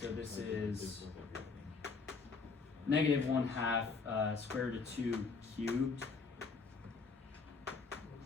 So this is negative 1/2 square root of 2 cubed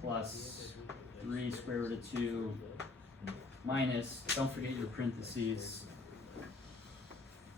plus 3 square root of 2 minus, don't forget your parentheses,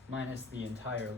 minus the entire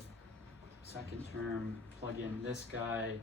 second term, plug in this guy,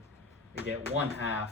we get 1/2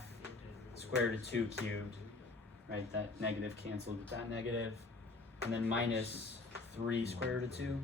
square root of 2 cubed, right? That negative canceled with that negative, and then minus 3 square root of 2.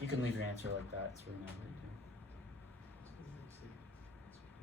You can leave your answer like that, it's really not what you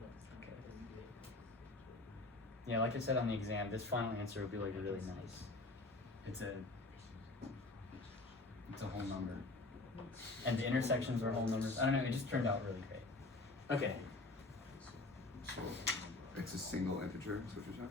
do. Okay. Yeah, like I said on the exam, this final answer will be like really nice. It's a whole number. And the intersections are whole numbers. I don't know, it just turned out really great. Okay. So it's a single integer, is what you're saying?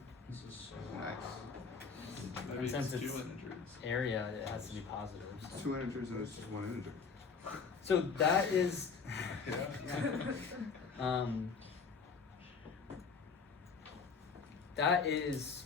Nice. Maybe it's Since 2 it's- integers. area, it has to be positive. It's two integers and it's just one integer. So that is, Yeah. that is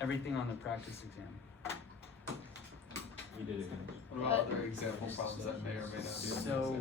everything on the practice exam. You did it again. What about other example problems that may or may not be? So,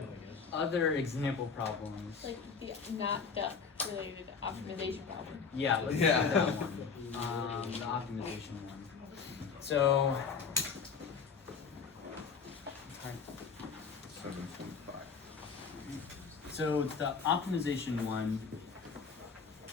other example problems. Like the not duck related optimization problem. Yeah, let's Yeah. do that one. The optimization one. So, 7.5. so the optimization one,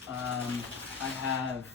I have.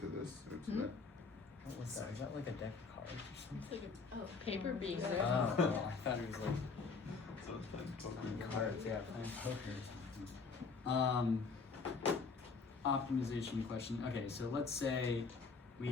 To this or to Hmm? that? What was that? Is that like a deck of cards or something? It's like a paper being Oh, read. well, I thought it was like So it's playing poker. cards, yeah, playing poker or something. Optimization question. Okay, so let's say we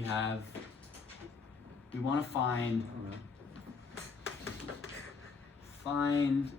want to find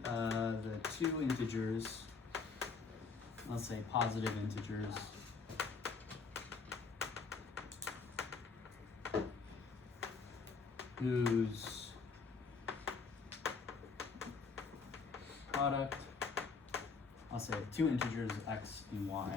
the two integers, let's say positive integers, whose product, I'll say two integers x and y,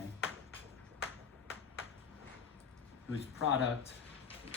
whose product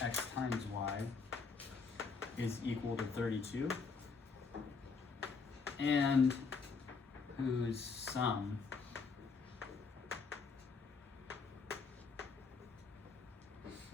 x times y is equal to 32, and whose sum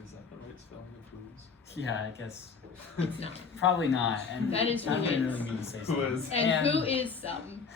Is that the right spelling of who's? yeah, I guess It's not. probably not, and That is I who didn't is. really mean to say Who something. is? And who is some?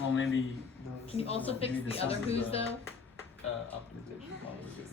Well, maybe Can you also fix Maybe the the other sum is who's the- though? Optimization problem is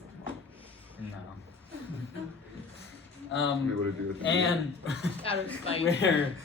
no. Maybe what to do with it. And Out of spite. where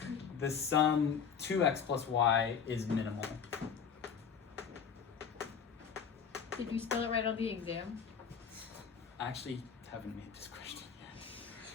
the sum 2x plus y is minimal. Did you spell it right on the exam? I actually haven't made this question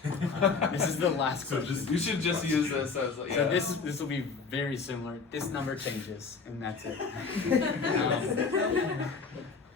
yet. This is the last So question. just you should just use this as like, So yeah. this will be very similar. This number changes, and that's it.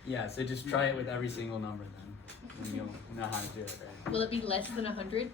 Yeah, so just try it with every single number then, and you'll know how to do it, right? Will it be less than 100?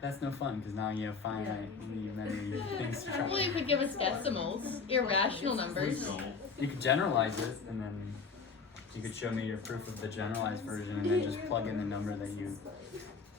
That's no fun because now you have finite many things to try. Well, you could give us decimals, irrational numbers. You could generalize it, and then you could show me your proof of the generalized version, and then just plug in the number that you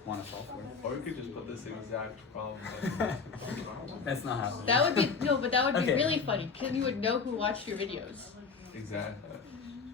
want to solve for. Or we could just put this exact problem. That's not happening. That would be no, but that would be Okay. really funny because you would know who watched your videos. Exactly.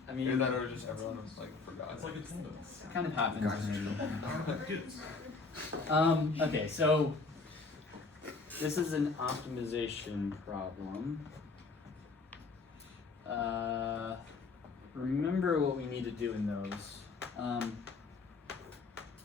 I Either mean, that or just everyone was like forgot. It's like attendance. it kind of happens. Gotcha. Okay, so this is an optimization problem. Remember what we need to do in those.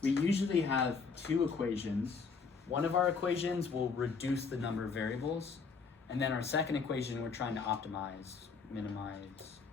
We usually have two equations. One of our equations will reduce the number of variables, and then our second equation we're trying to optimize, minimize,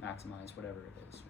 maximize, whatever it is.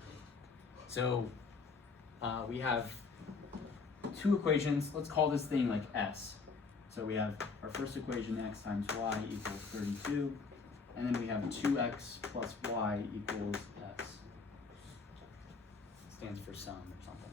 So we have two equations. Let's call this thing like S. So we have our first equation, x times y equals 32, and then we have 2x plus y equals s. Stands for sum or something.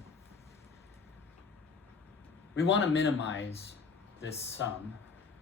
We want to minimize this sum.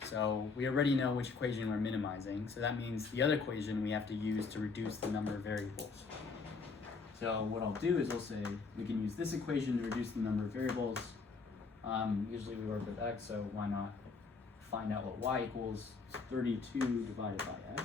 So we already know which equation we're minimizing. So that means the other equation we have to use to reduce the number of variables. So what I'll do is I'll say we can use this equation to reduce the number of variables. Usually we work with x, so why not find out what y equals? 32 divided by x.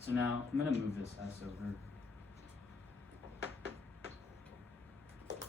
So now I'm going to move this s over.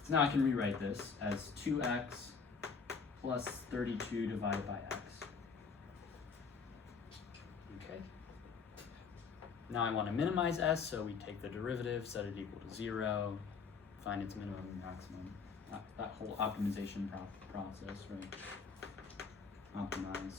So now I can rewrite this as 2x plus 32 divided by x. Okay. Now I want to minimize s, so we take the derivative, set it equal to 0, find its minimum and maximum. That whole optimization process, right? Optimize.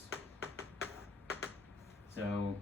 So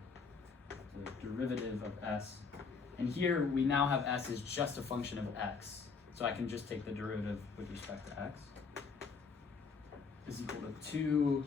the derivative of s, and here we now have s is just a function of x, so I can just take the derivative with respect to x is equal to 2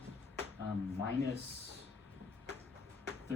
minus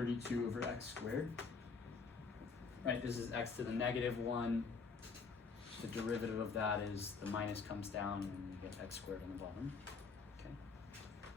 32 over x squared. Right, this is x to the negative 1. The derivative of that is the minus comes down and you get x squared on the bottom. Okay.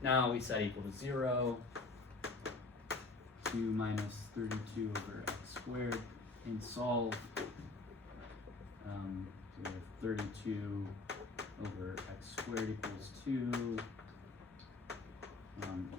Now we set equal to 0. 2 minus 32 over x squared. And solve. We have 32 over x squared equals 2.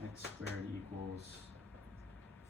X squared equals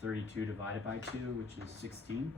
32 divided by 2, which is 16.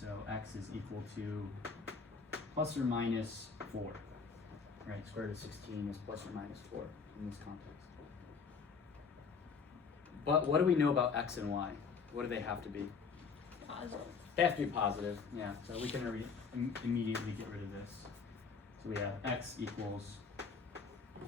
So x is equal to plus or minus 4. Right, square root of 16 is plus or minus 4 in this context. But what do we know about x and y? What do they have to be? Positive. They have to be positive, yeah. So we can immediately get rid of this. So we have x equals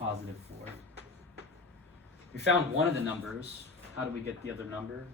positive 4. We found one of the numbers. How do we get the other number?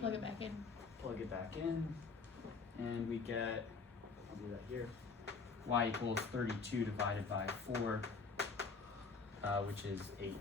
Plug it back in. Plug it back in. And we get, I'll do that here, y equals 32 divided by 4, which is 8.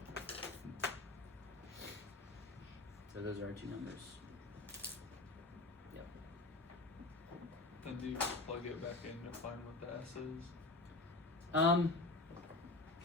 So those are our two numbers. Yep. Then do you just plug it back in to find what the S is?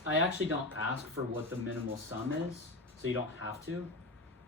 I actually don't ask for what the minimal sum is, so you don't have to,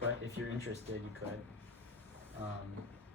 but if you're interested, you could.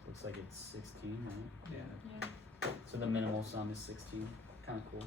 Looks like it's 16, right? Yeah. Yeah. So the minimal sum is 16. Kind of cool.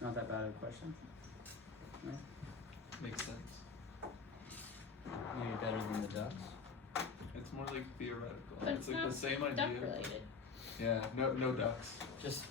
Not that bad of a question. No? Makes sense. Maybe better than the ducks. It's more like theoretical. But It's like not the same duck idea. related. Yeah, no ducks. Just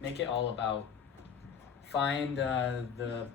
make it all about find the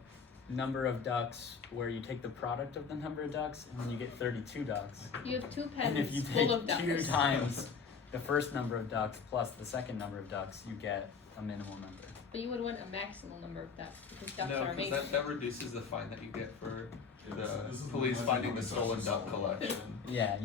number of ducks where you take the product of the number of ducks and then you get 32 ducks. You have 2 And if pens you full of take ducks. 2 times the first number of ducks plus the second number of ducks, you get a minimal number. But you would want a maximum number of ducks because ducks No, are because amazing. that reduces the fine that you get for This is the the police one finding that the stolen we duck saw. collection. Yeah,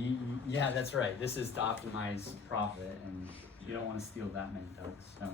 yeah, that's right. This is to optimize profit, and you don't want to steal that many ducks. So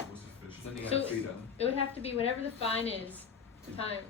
Was efficient. Then you So- gotta feed them. It would have to be whatever the fine is times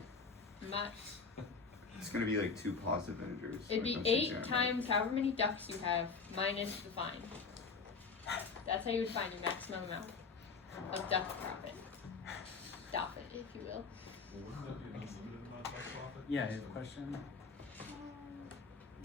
It's gonna be like 2 positive integers. it'd be like those 8 exam, right? times however many ducks you have minus the fine. That's how you would find your maximum amount of duck profit. Profit, if you will. Well, wouldn't that be an unlimited amount of profit? yeah, you have a question?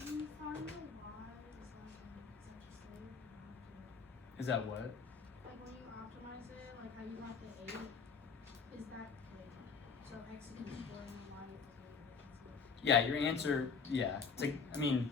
You find the y is Is that just like that what? like when you optimize it, like how you got the 8, is that like so x equals 4 and y equals 8? Yeah, your answer. Yeah, I mean,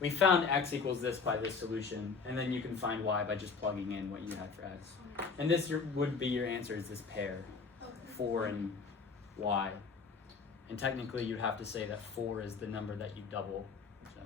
we found x equals this by this solution, and then you can find y by just plugging in what you had for x. And this would be your answer is this pair, Okay. 4 and y. And technically, you'd have to say that 4 is the number that you double. So.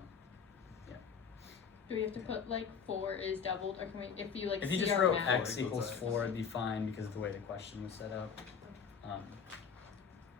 Do we have to put like 4 is doubled, or can we, if you like If you see just our wrote math? x Four equals equals 4, it'd be fine because of the way the question was set up.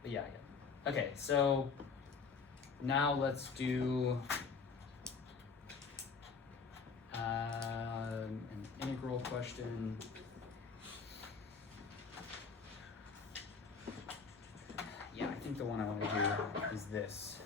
But yeah. Okay, so now let's do an integral question. Yeah, I think the one I want to do is this.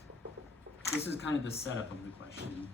This is kind of the setup of the question.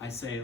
I say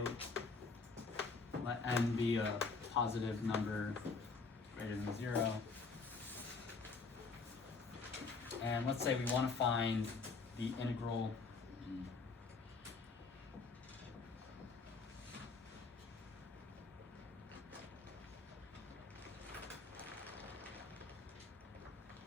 let n be a positive number greater than 0. And let's say we want to find the integral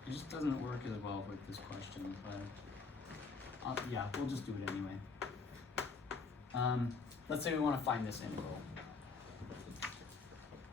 it just doesn't work as well with this question, but yeah, we'll just do it anyway. Let's say we want to find this integral.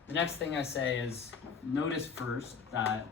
The next thing I say is, notice first that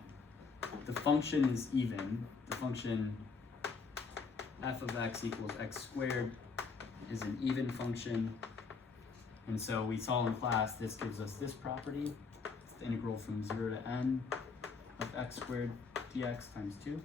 the function is even. The function f of x equals x squared is an even function. And so we saw in class, this gives us this property. It's the integral from 0 to n of x squared dx times 2.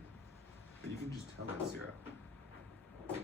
But you can just tell it's 0. Like,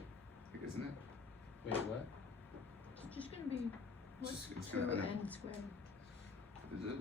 isn't it? Wait, what? It's just gonna be It's 2 gonna n squared. Is it?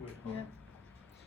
Wait, Yeah.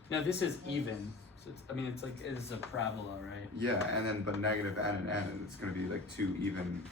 No, this is even. So it's, I mean, it's like, it's a parabola, right? Yeah, and then but negative n and n, and it's gonna be like two even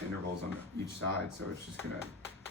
intervals on each side, so it's just gonna.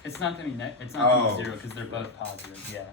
It's not gonna be it's not gonna Oh. be 0 because they're both positive. Yeah,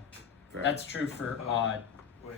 Fair. that's true for Oh. odd Wait,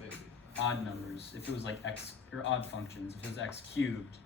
maybe. numbers. If it was like x or odd functions, if it was x cubed,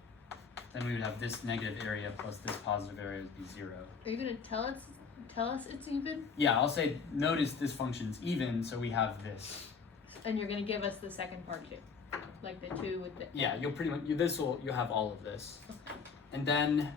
then we would have this negative area plus this positive area would be 0. Are you gonna tell us it's even? Yeah, I'll say notice this function's even, so we have this. And you're gonna give us the second part too, like the 2 with the. Yeah, you'll pretty much you'll have all of this, Okay. and then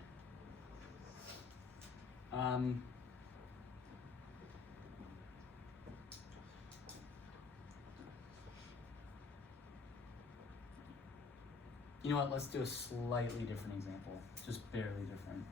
you know what? Let's do a slightly different example, just barely different.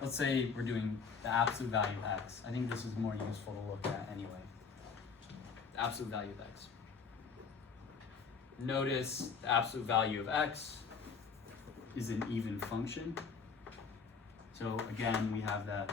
Let's say we're doing the absolute value of x. I think this is more useful to look at anyway. The absolute value of x. Notice the absolute value of x is an even function. So again, we have the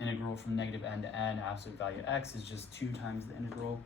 integral from negative n to n. Absolute value of x is just 2 times the integral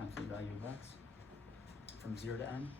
absolute value of x from 0 to n.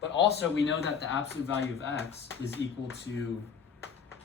But also we know that the absolute value of x is equal to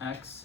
x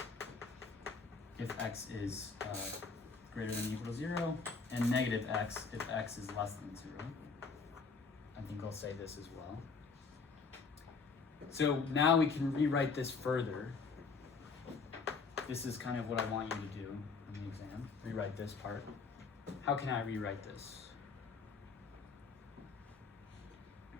if x is greater than or equal to 0, and negative x if x is less than 0. I think I'll say this as well. So now we can rewrite this further. This is kind of what I want you to do in the exam. Rewrite this part. How can I rewrite this?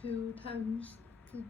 Two times the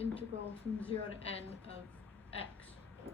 integral from 0 to n of x.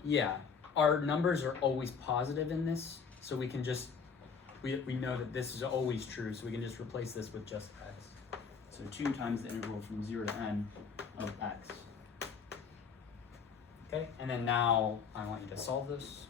Yeah, our numbers are always positive in this, so we can just, we know that this is always true, so we can just replace this with just x. So 2 times the integral from 0 to n of x. Okay, and then now I want you to solve this.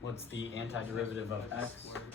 What's the antiderivative of x? Squared.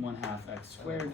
1/2 x squared,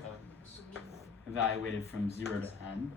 evaluated from 0 to n.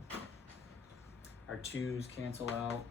Our 2's cancel out.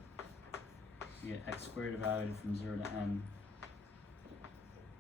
You get x squared evaluated from 0 to n.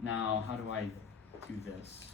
Now, how do I do this?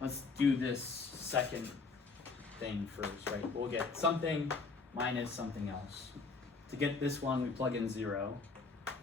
Let's do this second thing first, right? We'll get something minus something else. To get this one, we plug in 0.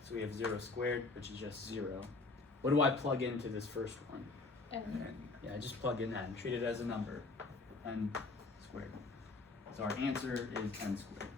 So we have 0 squared, which is just 0. What do I plug into this first one? n. Yeah, just plug in n. Treat it as a number. N squared. So our answer is n squared.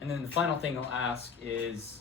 And then the final thing I'll ask is,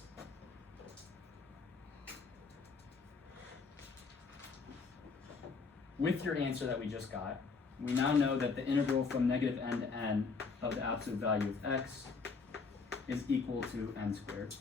with your answer that we just got, we now know that the integral from negative n to n of the absolute value of x is equal to n squared.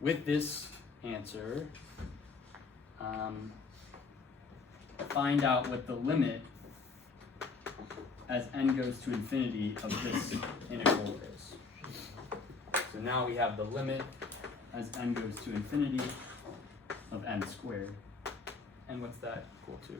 With this answer, find out what the limit as n goes to infinity of this integral is. So now we have the limit as n goes to infinity of n squared. And what's that equal to?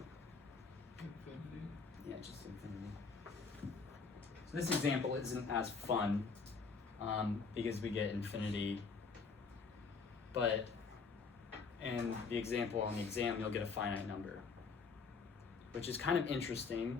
Infinity. Yeah, just infinity. So this example isn't as fun because we get infinity, but in the example on the exam, you'll get a finite number, which is kind of interesting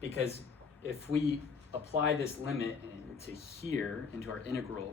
because if we apply this limit into here, into our integral,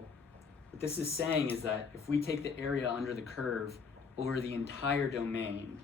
what this is saying is that if we take the area under the curve over the entire domain,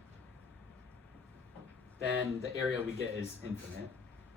then the area we get is infinite.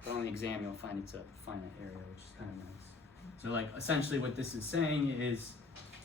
But on the exam, you'll find it's a finite area, which is kind of nice. So like essentially what this is saying is,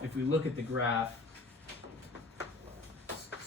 if we look at the graph,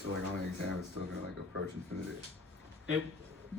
So like on the exam, it's still gonna like approach infinity.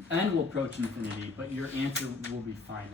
n will approach infinity, but your answer will be finite.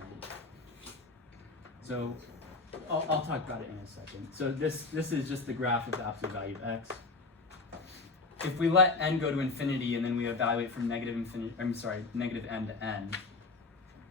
So I'll talk about it in a second. So this is just the graph of the absolute value of x. If we let n go to infinity and then we evaluate from negative n to n,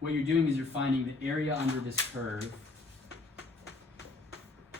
what you're doing is you're finding the area under this curve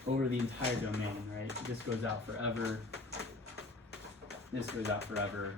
over the entire domain, right? This goes out forever. This goes out forever.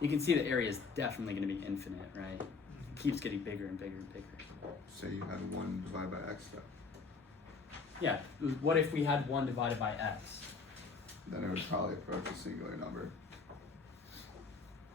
You can see the area is definitely going to be infinite, right? It keeps getting bigger and bigger and bigger. say you had 1 divided by x step. Yeah, what if we had 1 divided by x? Then it would probably approach a singular number.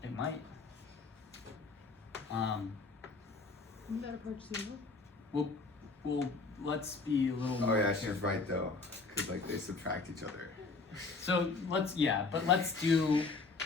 It might. Wouldn't that approach 0? Well, let's be a little Oh more yeah, she's careful. right though, because like they subtract each other. So let's do,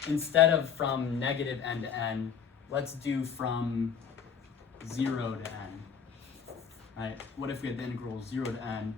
instead of from negative n to n, let's do from 0 to n. Right? What if we had the integral 0 to n,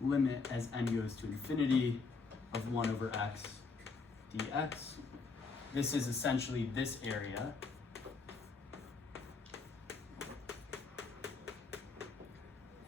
limit as n goes to infinity of 1 over x dx. This is essentially this area.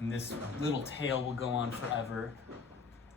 And this little tail will go on forever.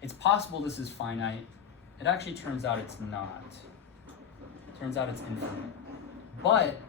It's possible this is finite. It actually turns out it's not. It turns out it's infinite. But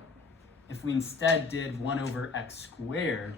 if we instead did 1 over x squared,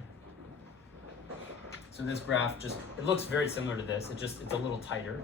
so this graph it looks very similar to this, it's a little tighter,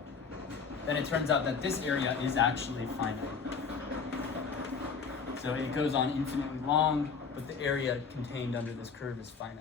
then it turns out that this area is actually finite. So it goes on infinitely long, but the area contained under this curve is finite.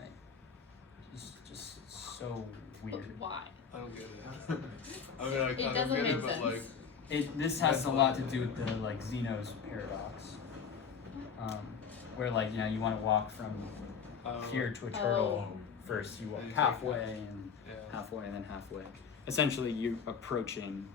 Just so But weird. why? I don't get it. I mean, I It kind of doesn't get it, make but sense. like, This has a lot to do with the Zeno's paradox, where you want to walk from here to a turtle. First, you walk And you take halfway and yeah. halfway and then halfway. Essentially, you're approaching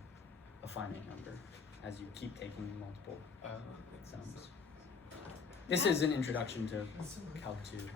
a finite number as you keep taking multiple sums. This is an introduction to Calc 2.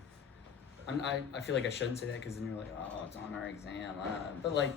I feel like I shouldn't say that because then you're like, oh, it's on our exam. But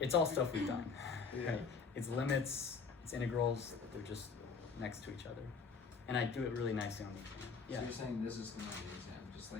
it's all stuff we've done. Yeah. Right? It's limits, it's integrals, they're just next to each other. And I do it really nicely on the exam. Yeah. So you're saying this is gonna be the exam, just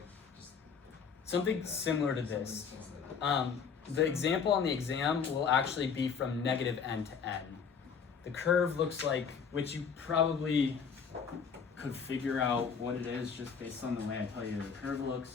Something similar to this. something similar to that. The example on the exam will actually be from negative n to n. The curve looks like, which you probably could figure out what it is just based on the way I tell you the curve looks.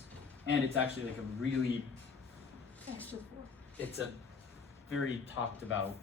And it's actually like a really, Extra 4. it's a very talked about,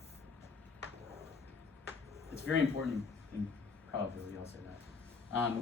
it's very important in probability, I'll say that.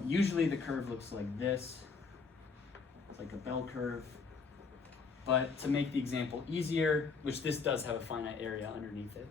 Usually the curve looks like this. It's like a bell curve. But to make the example easier, which this does have a finite area underneath it,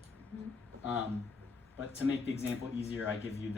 but to make the example easier, I give you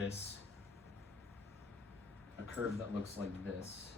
a curve that looks like this.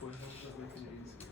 What the hell does that make it easier?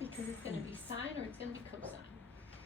Because it's going to be sine or it's going to be cosine.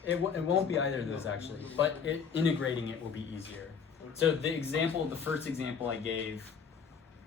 It won't be either of those actually, but integrating it will be easier. So the first example I gave,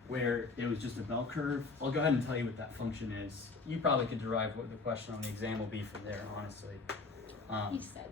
where it was just a bell curve, I'll go ahead and tell you what that function is. You probably could derive what the question on the exam will be from there, honestly. He says.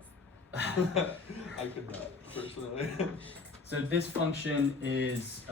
I could not, personally. So this function is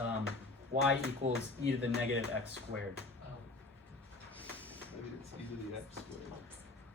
y equals e to the negative x squared. I mean, it's e to the x squared.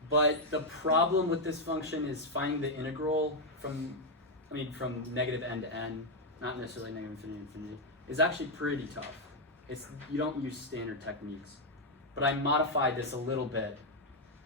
But the problem with this function is finding the integral from negative n to n, not necessarily negative infinity to infinity, is actually pretty tough. You don't use standard techniques. But I modified this a little bit,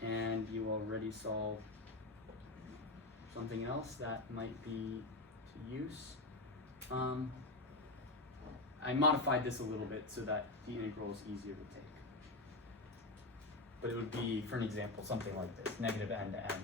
and you already saw something else that might be to use. I modified this a little bit so that the integral is easier to take. But it would be, for an example, something like this, negative n to n.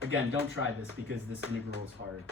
Again, don't try this because this integral is hard.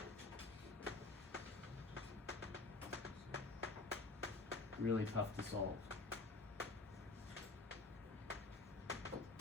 Really tough to solve.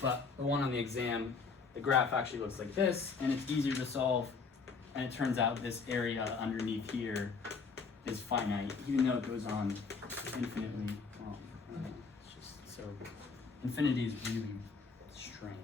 But the one on the exam, the graph actually looks like this, and it's easier to solve, and it turns out this area underneath here is finite, even though it goes on infinitely long. It's just so, infinity is really strange.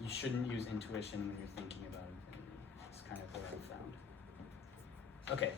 You shouldn't use intuition when you're thinking about infinity. It's kind of what I've found. Okay.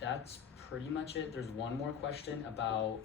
That's pretty much it. There's one more question about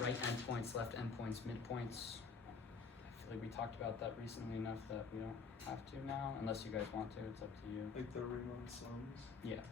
right endpoints, left endpoints, midpoints. I feel like we talked about that recently enough that we don't have to now, unless you guys want to. It's up to you. Like the Riemann sums. Yeah.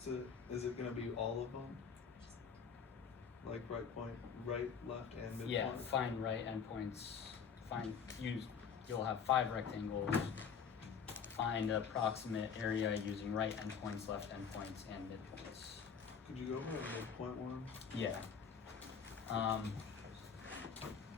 So is it gonna be all of them? Like right point, right, left, and midpoint? Yeah. Find right endpoints. you'll have 5 rectangles. Find the approximate area using right endpoints, left endpoints, and midpoints. Could you go over the midpoint one? Yeah.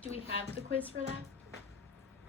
Do we have the quiz for that?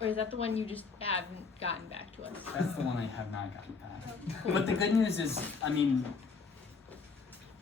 Or is that the one you just haven't gotten back to us? That's the one I have not gotten back. But the good news is, I mean,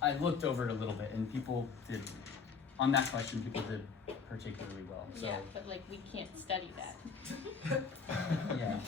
I looked over it a little bit, and people did, on that question, people did particularly well. So Yeah, but like we can't study that. yeah.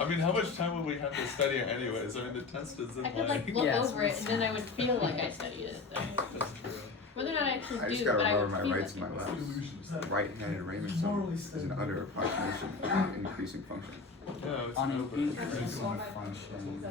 I mean, how much time would we have to study it anyways? I mean, the test is in I could like like. look Yes. over it and then I would feel like I studied it. Though. That's true. Whether or not I actually I just do, gotta but I remember would my feel rights and like my it. lefts. Right-handed Raymondson is an under approximation for an increasing function. No, it's On an an over. increasing function.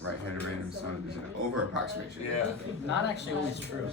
Right-handed Raymondson is an over approximation. Yeah. Not actually always true.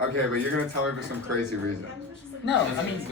Okay, but you're gonna tell me for some crazy reason. No, I mean,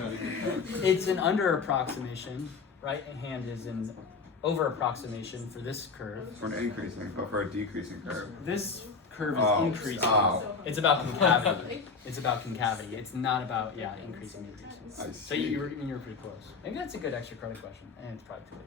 it's an under approximation. Right hand is an over approximation for this curve. For an increasing, but for a decreasing curve. This curve is Oh, increasing. oh. It's about concavity. It's about concavity. It's not about increasing, decreasing. I So see. you're pretty close. Maybe that's a good extra credit question, and it's probably too late.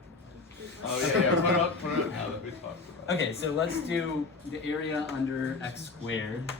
Oh yeah, yeah. Put it up now that we talked about. Okay, so let's do the area under x squared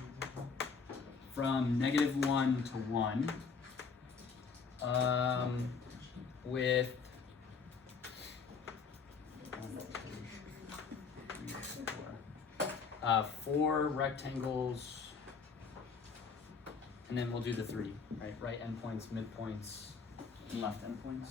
from -1 to 1 with 4 rectangles, and then we'll do the 3, right? Right endpoints, midpoints, and left endpoints.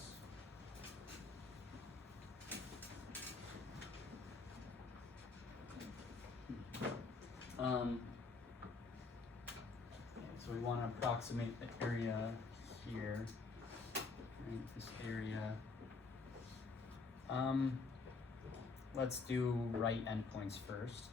So we want to approximate the area here, right? This area. Let's do right endpoints first.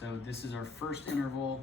So this is our first interval.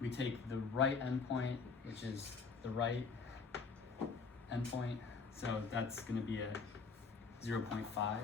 We take the right endpoint, which is the right endpoint. So that's going to be a 0.5. Right,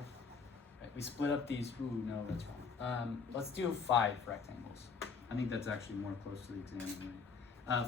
we split up these. Ooh, no, that's wrong. Let's do 5 rectangles. I think that's actually more close to the exam anyway.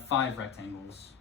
5 rectangles,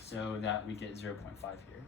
so that we get 0.5 here.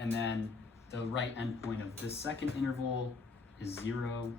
And then the right endpoint of this second interval is 0.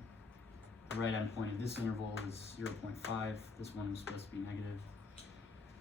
The right endpoint of this interval is 0.5. This one is supposed to be negative.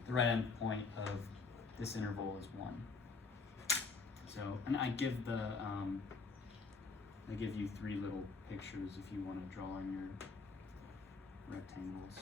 The right endpoint of this interval is 1. So, and I give you 3 little pictures if you want to draw in your rectangles.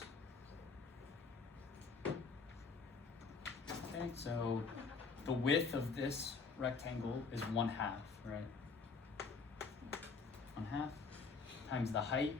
Okay, so the width of this rectangle is 1/2, right? 1/2 times the height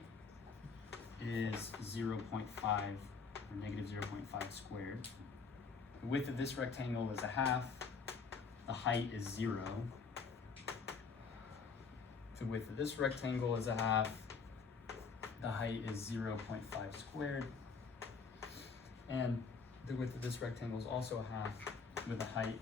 is 0.5 or negative 0.5 squared. The width of this rectangle is 1/2. The height is 0. The width of this rectangle is 1/2. The height is 0.5 squared. And the width of this rectangle is also 1/2 with a height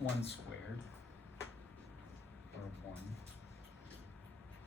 1 squared, or 1.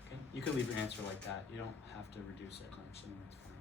Okay, you could leave your answer like that. You don't have to reduce it much, so that's fine.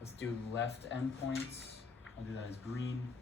Let's do left endpoints. I'll do that as green.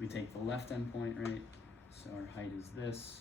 We take the left endpoint, right? So our height is this.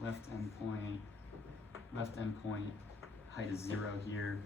Left endpoint, height is 0 here.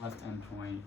Left endpoint.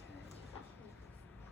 Okay.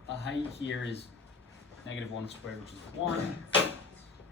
The height here is negative 1 squared, which is 1.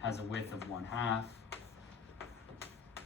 Has a width of 1/2.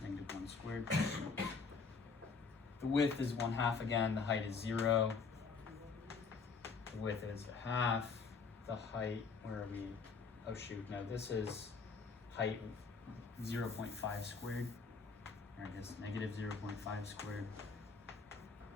Negative 1 squared. The width is 1/2 again. The height is 0. The width is 1/2. The height, where are we? Oh shoot, no, this is height 0.5 squared. There it is, negative 0.5 squared.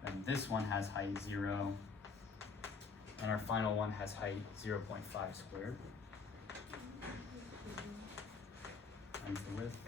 And this one has height 0. And our final one has height 0.5 squared. Times the width.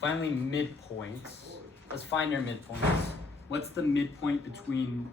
Finally, midpoints. Let's find our midpoints. What's the midpoint between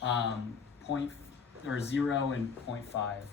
0 and 0.5?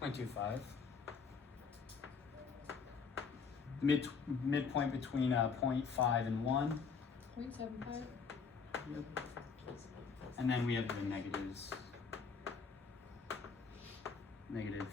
0.25. midpoint between 0.5 and 1. 0.75. Yep. And then we have the negatives. Negative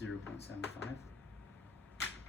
0.75.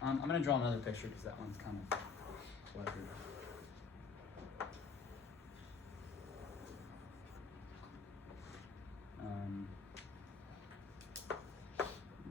I'm gonna draw another picture because that one's kind of cluttered.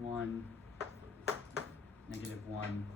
One, negative 1,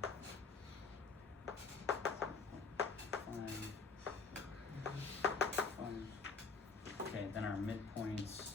5. Okay, then our midpoints.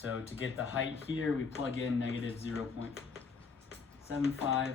So to get the height here, we plug in negative 0.75,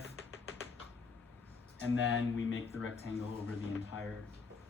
and then we make the rectangle over the entire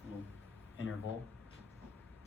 little interval.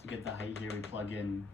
To get the height here, we plug in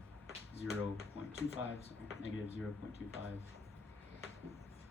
0.25, so negative 0.25.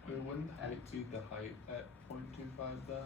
Wait, wouldn't height be the height at 0.25 though?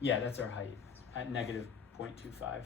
Yeah, that's our height at negative 0.25.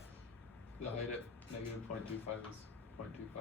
The height at negative 0.25 is 0.25?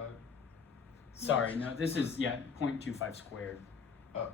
Sorry, no, this is, 0.25 squared. Oh.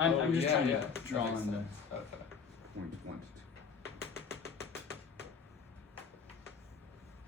I'm just trying yeah, to that draw makes in the. sense. Okay. 0.12.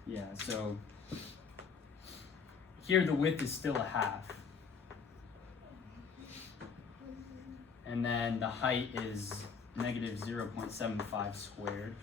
Yeah, so here the width is still a half. And then the height is negative 0.75 squared.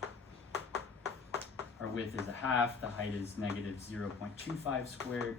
Our width is a half, the height is negative 0.25 squared.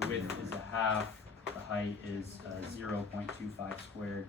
The width is a half, the height is 0.25 squared.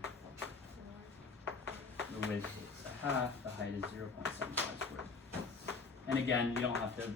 The width is a half, the height is 0.75 squared. And again, you don't have to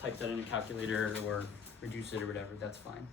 type that in a calculator or reduce it or whatever, that's fine.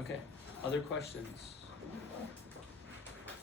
Okay, other questions?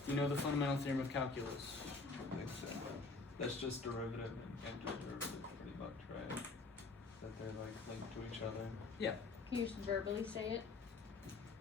You know the fundamental theorem of calculus? I think so. That's just derivative and antiderivative pretty much, right? That they're like linked to each other. Yeah. Can you just verbally say it?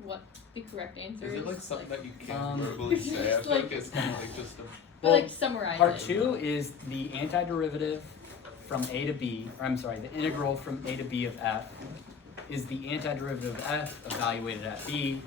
What the correct answer Is is? it like something that you can't Um, verbally say? I just feel like like- it's kind of like just a. Or Well, like summarize Part it. 2 is the antiderivative from a to b, or I'm sorry, the integral from a to b of f is the antiderivative of f evaluated at b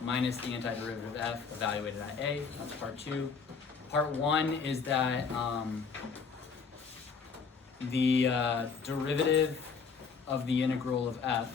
minus the antiderivative of f evaluated at a. That's part 2. Part 1 is that the derivative of the integral of f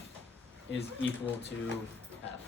is equal to f.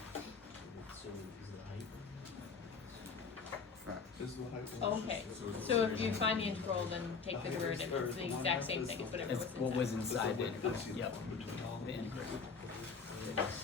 Fact. This is what I Okay. So if you find the integral, then take the derivative. It's the exact same thing. It's whatever It's what was inside the This is integral. the Yep, one between all the of them. integral.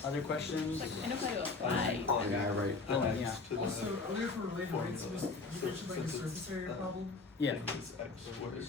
Other questions? Like, I know how to apply. Yeah, right. Oh, X yeah. to the Also, earlier for related rates, formula. was, you mentioned like a Since it's, surface area problem. Yeah, thing is X squared.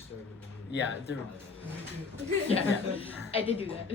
yeah, there, Yeah, I did do that.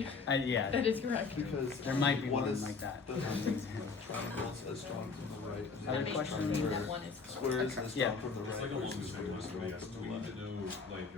yeah, That is correct. Because there might be one one is like that. the triangles as drawn from the right. And the Other other questions? triangle That one is Squares as Yeah. drawn from the It's right like along the versus same squares lines, drawn I guess, from do the we need left. to know, like,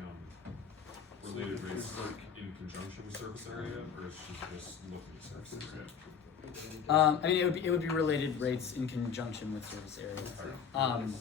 related rates, like, in conjunction with surface area, or is just looking at surface area? I mean, it would be related rates in conjunction with surface area.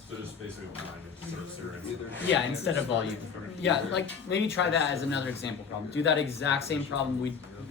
So just basically applying it to surface area. Either. Yeah, instead of volume. Yeah, like maybe try that as another example problem. Do that exact same problem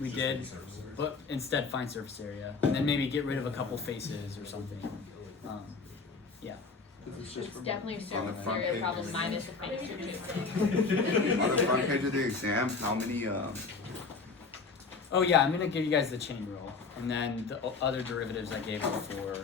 we did, but instead find surface area, and then maybe get rid of a couple faces or something. Yeah. Because it's just It's from definitely a On the surface front area page. problem minus the face or two. On the front page of the exam, how many Oh yeah, I'm gonna give you guys the chain rule, and then the other derivatives I gave before.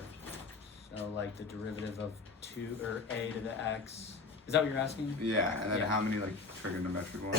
So like the derivative of 2 or a to the x. Is that what you're asking? yeah, and then Yeah. how many like trigonometric ones?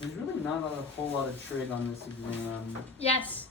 There's really not a whole lot of trig on this exam. Yes.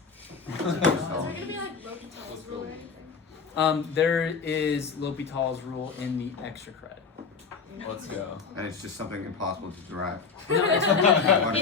Is there gonna be like L'Hopital's rule or anything? There is L'Hopital's rule in the extra credit. Let's go. And it's just something impossible to derive. No, it's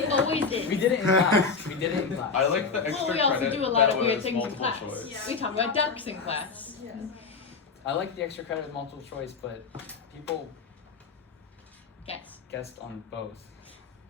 It always is. we did it in class. We did it in class. I like the so- extra Well, we also credit do a lot that of weird was things in multiple class. choice. Yeah. We talk about ducks in class. Yeah. I like the extra credit with multiple choice, but people Guess. guessed on both,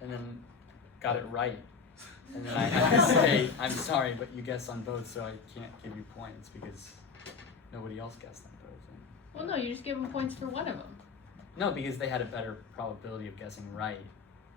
and then got it right. And then I had to say, I'm sorry, but you guessed on both, so I can't give you points because nobody else guessed on both. Well, no, you just give them points for one of them. No, because they had a better probability of guessing right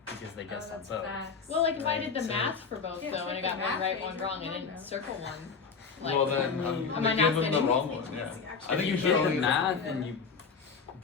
because they guessed on both. Well, like if I Right, did the so- math for both Yeah, though, and I check got the one math right, major. one wrong, I Come on didn't now. circle one. Like, Well, then am I'm I gonna not give him the getting- wrong one. Yeah. I If think you you should did only the give math and you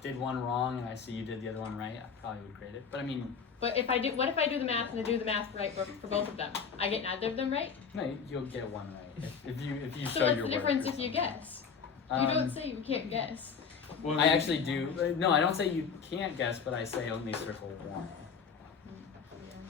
did one wrong and I see you did the other one right, I probably would grade it. But I mean, But if I do, what if I do the math and I do the math right for both of them? I get neither of them right. no, you'll get one right if you So show what's your the work difference or if you something. guess? You don't say you can't guess. Well, I actually do. No, I don't say you can't guess, but I say only circle one.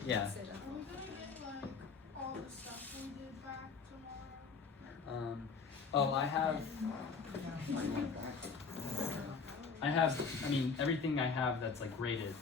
Yeah. Are we gonna get like all the stuff we did back tomorrow? Oh, I mean, everything I have that's like graded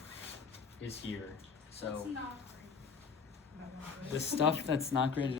is here. So It's not the stuff that's not graded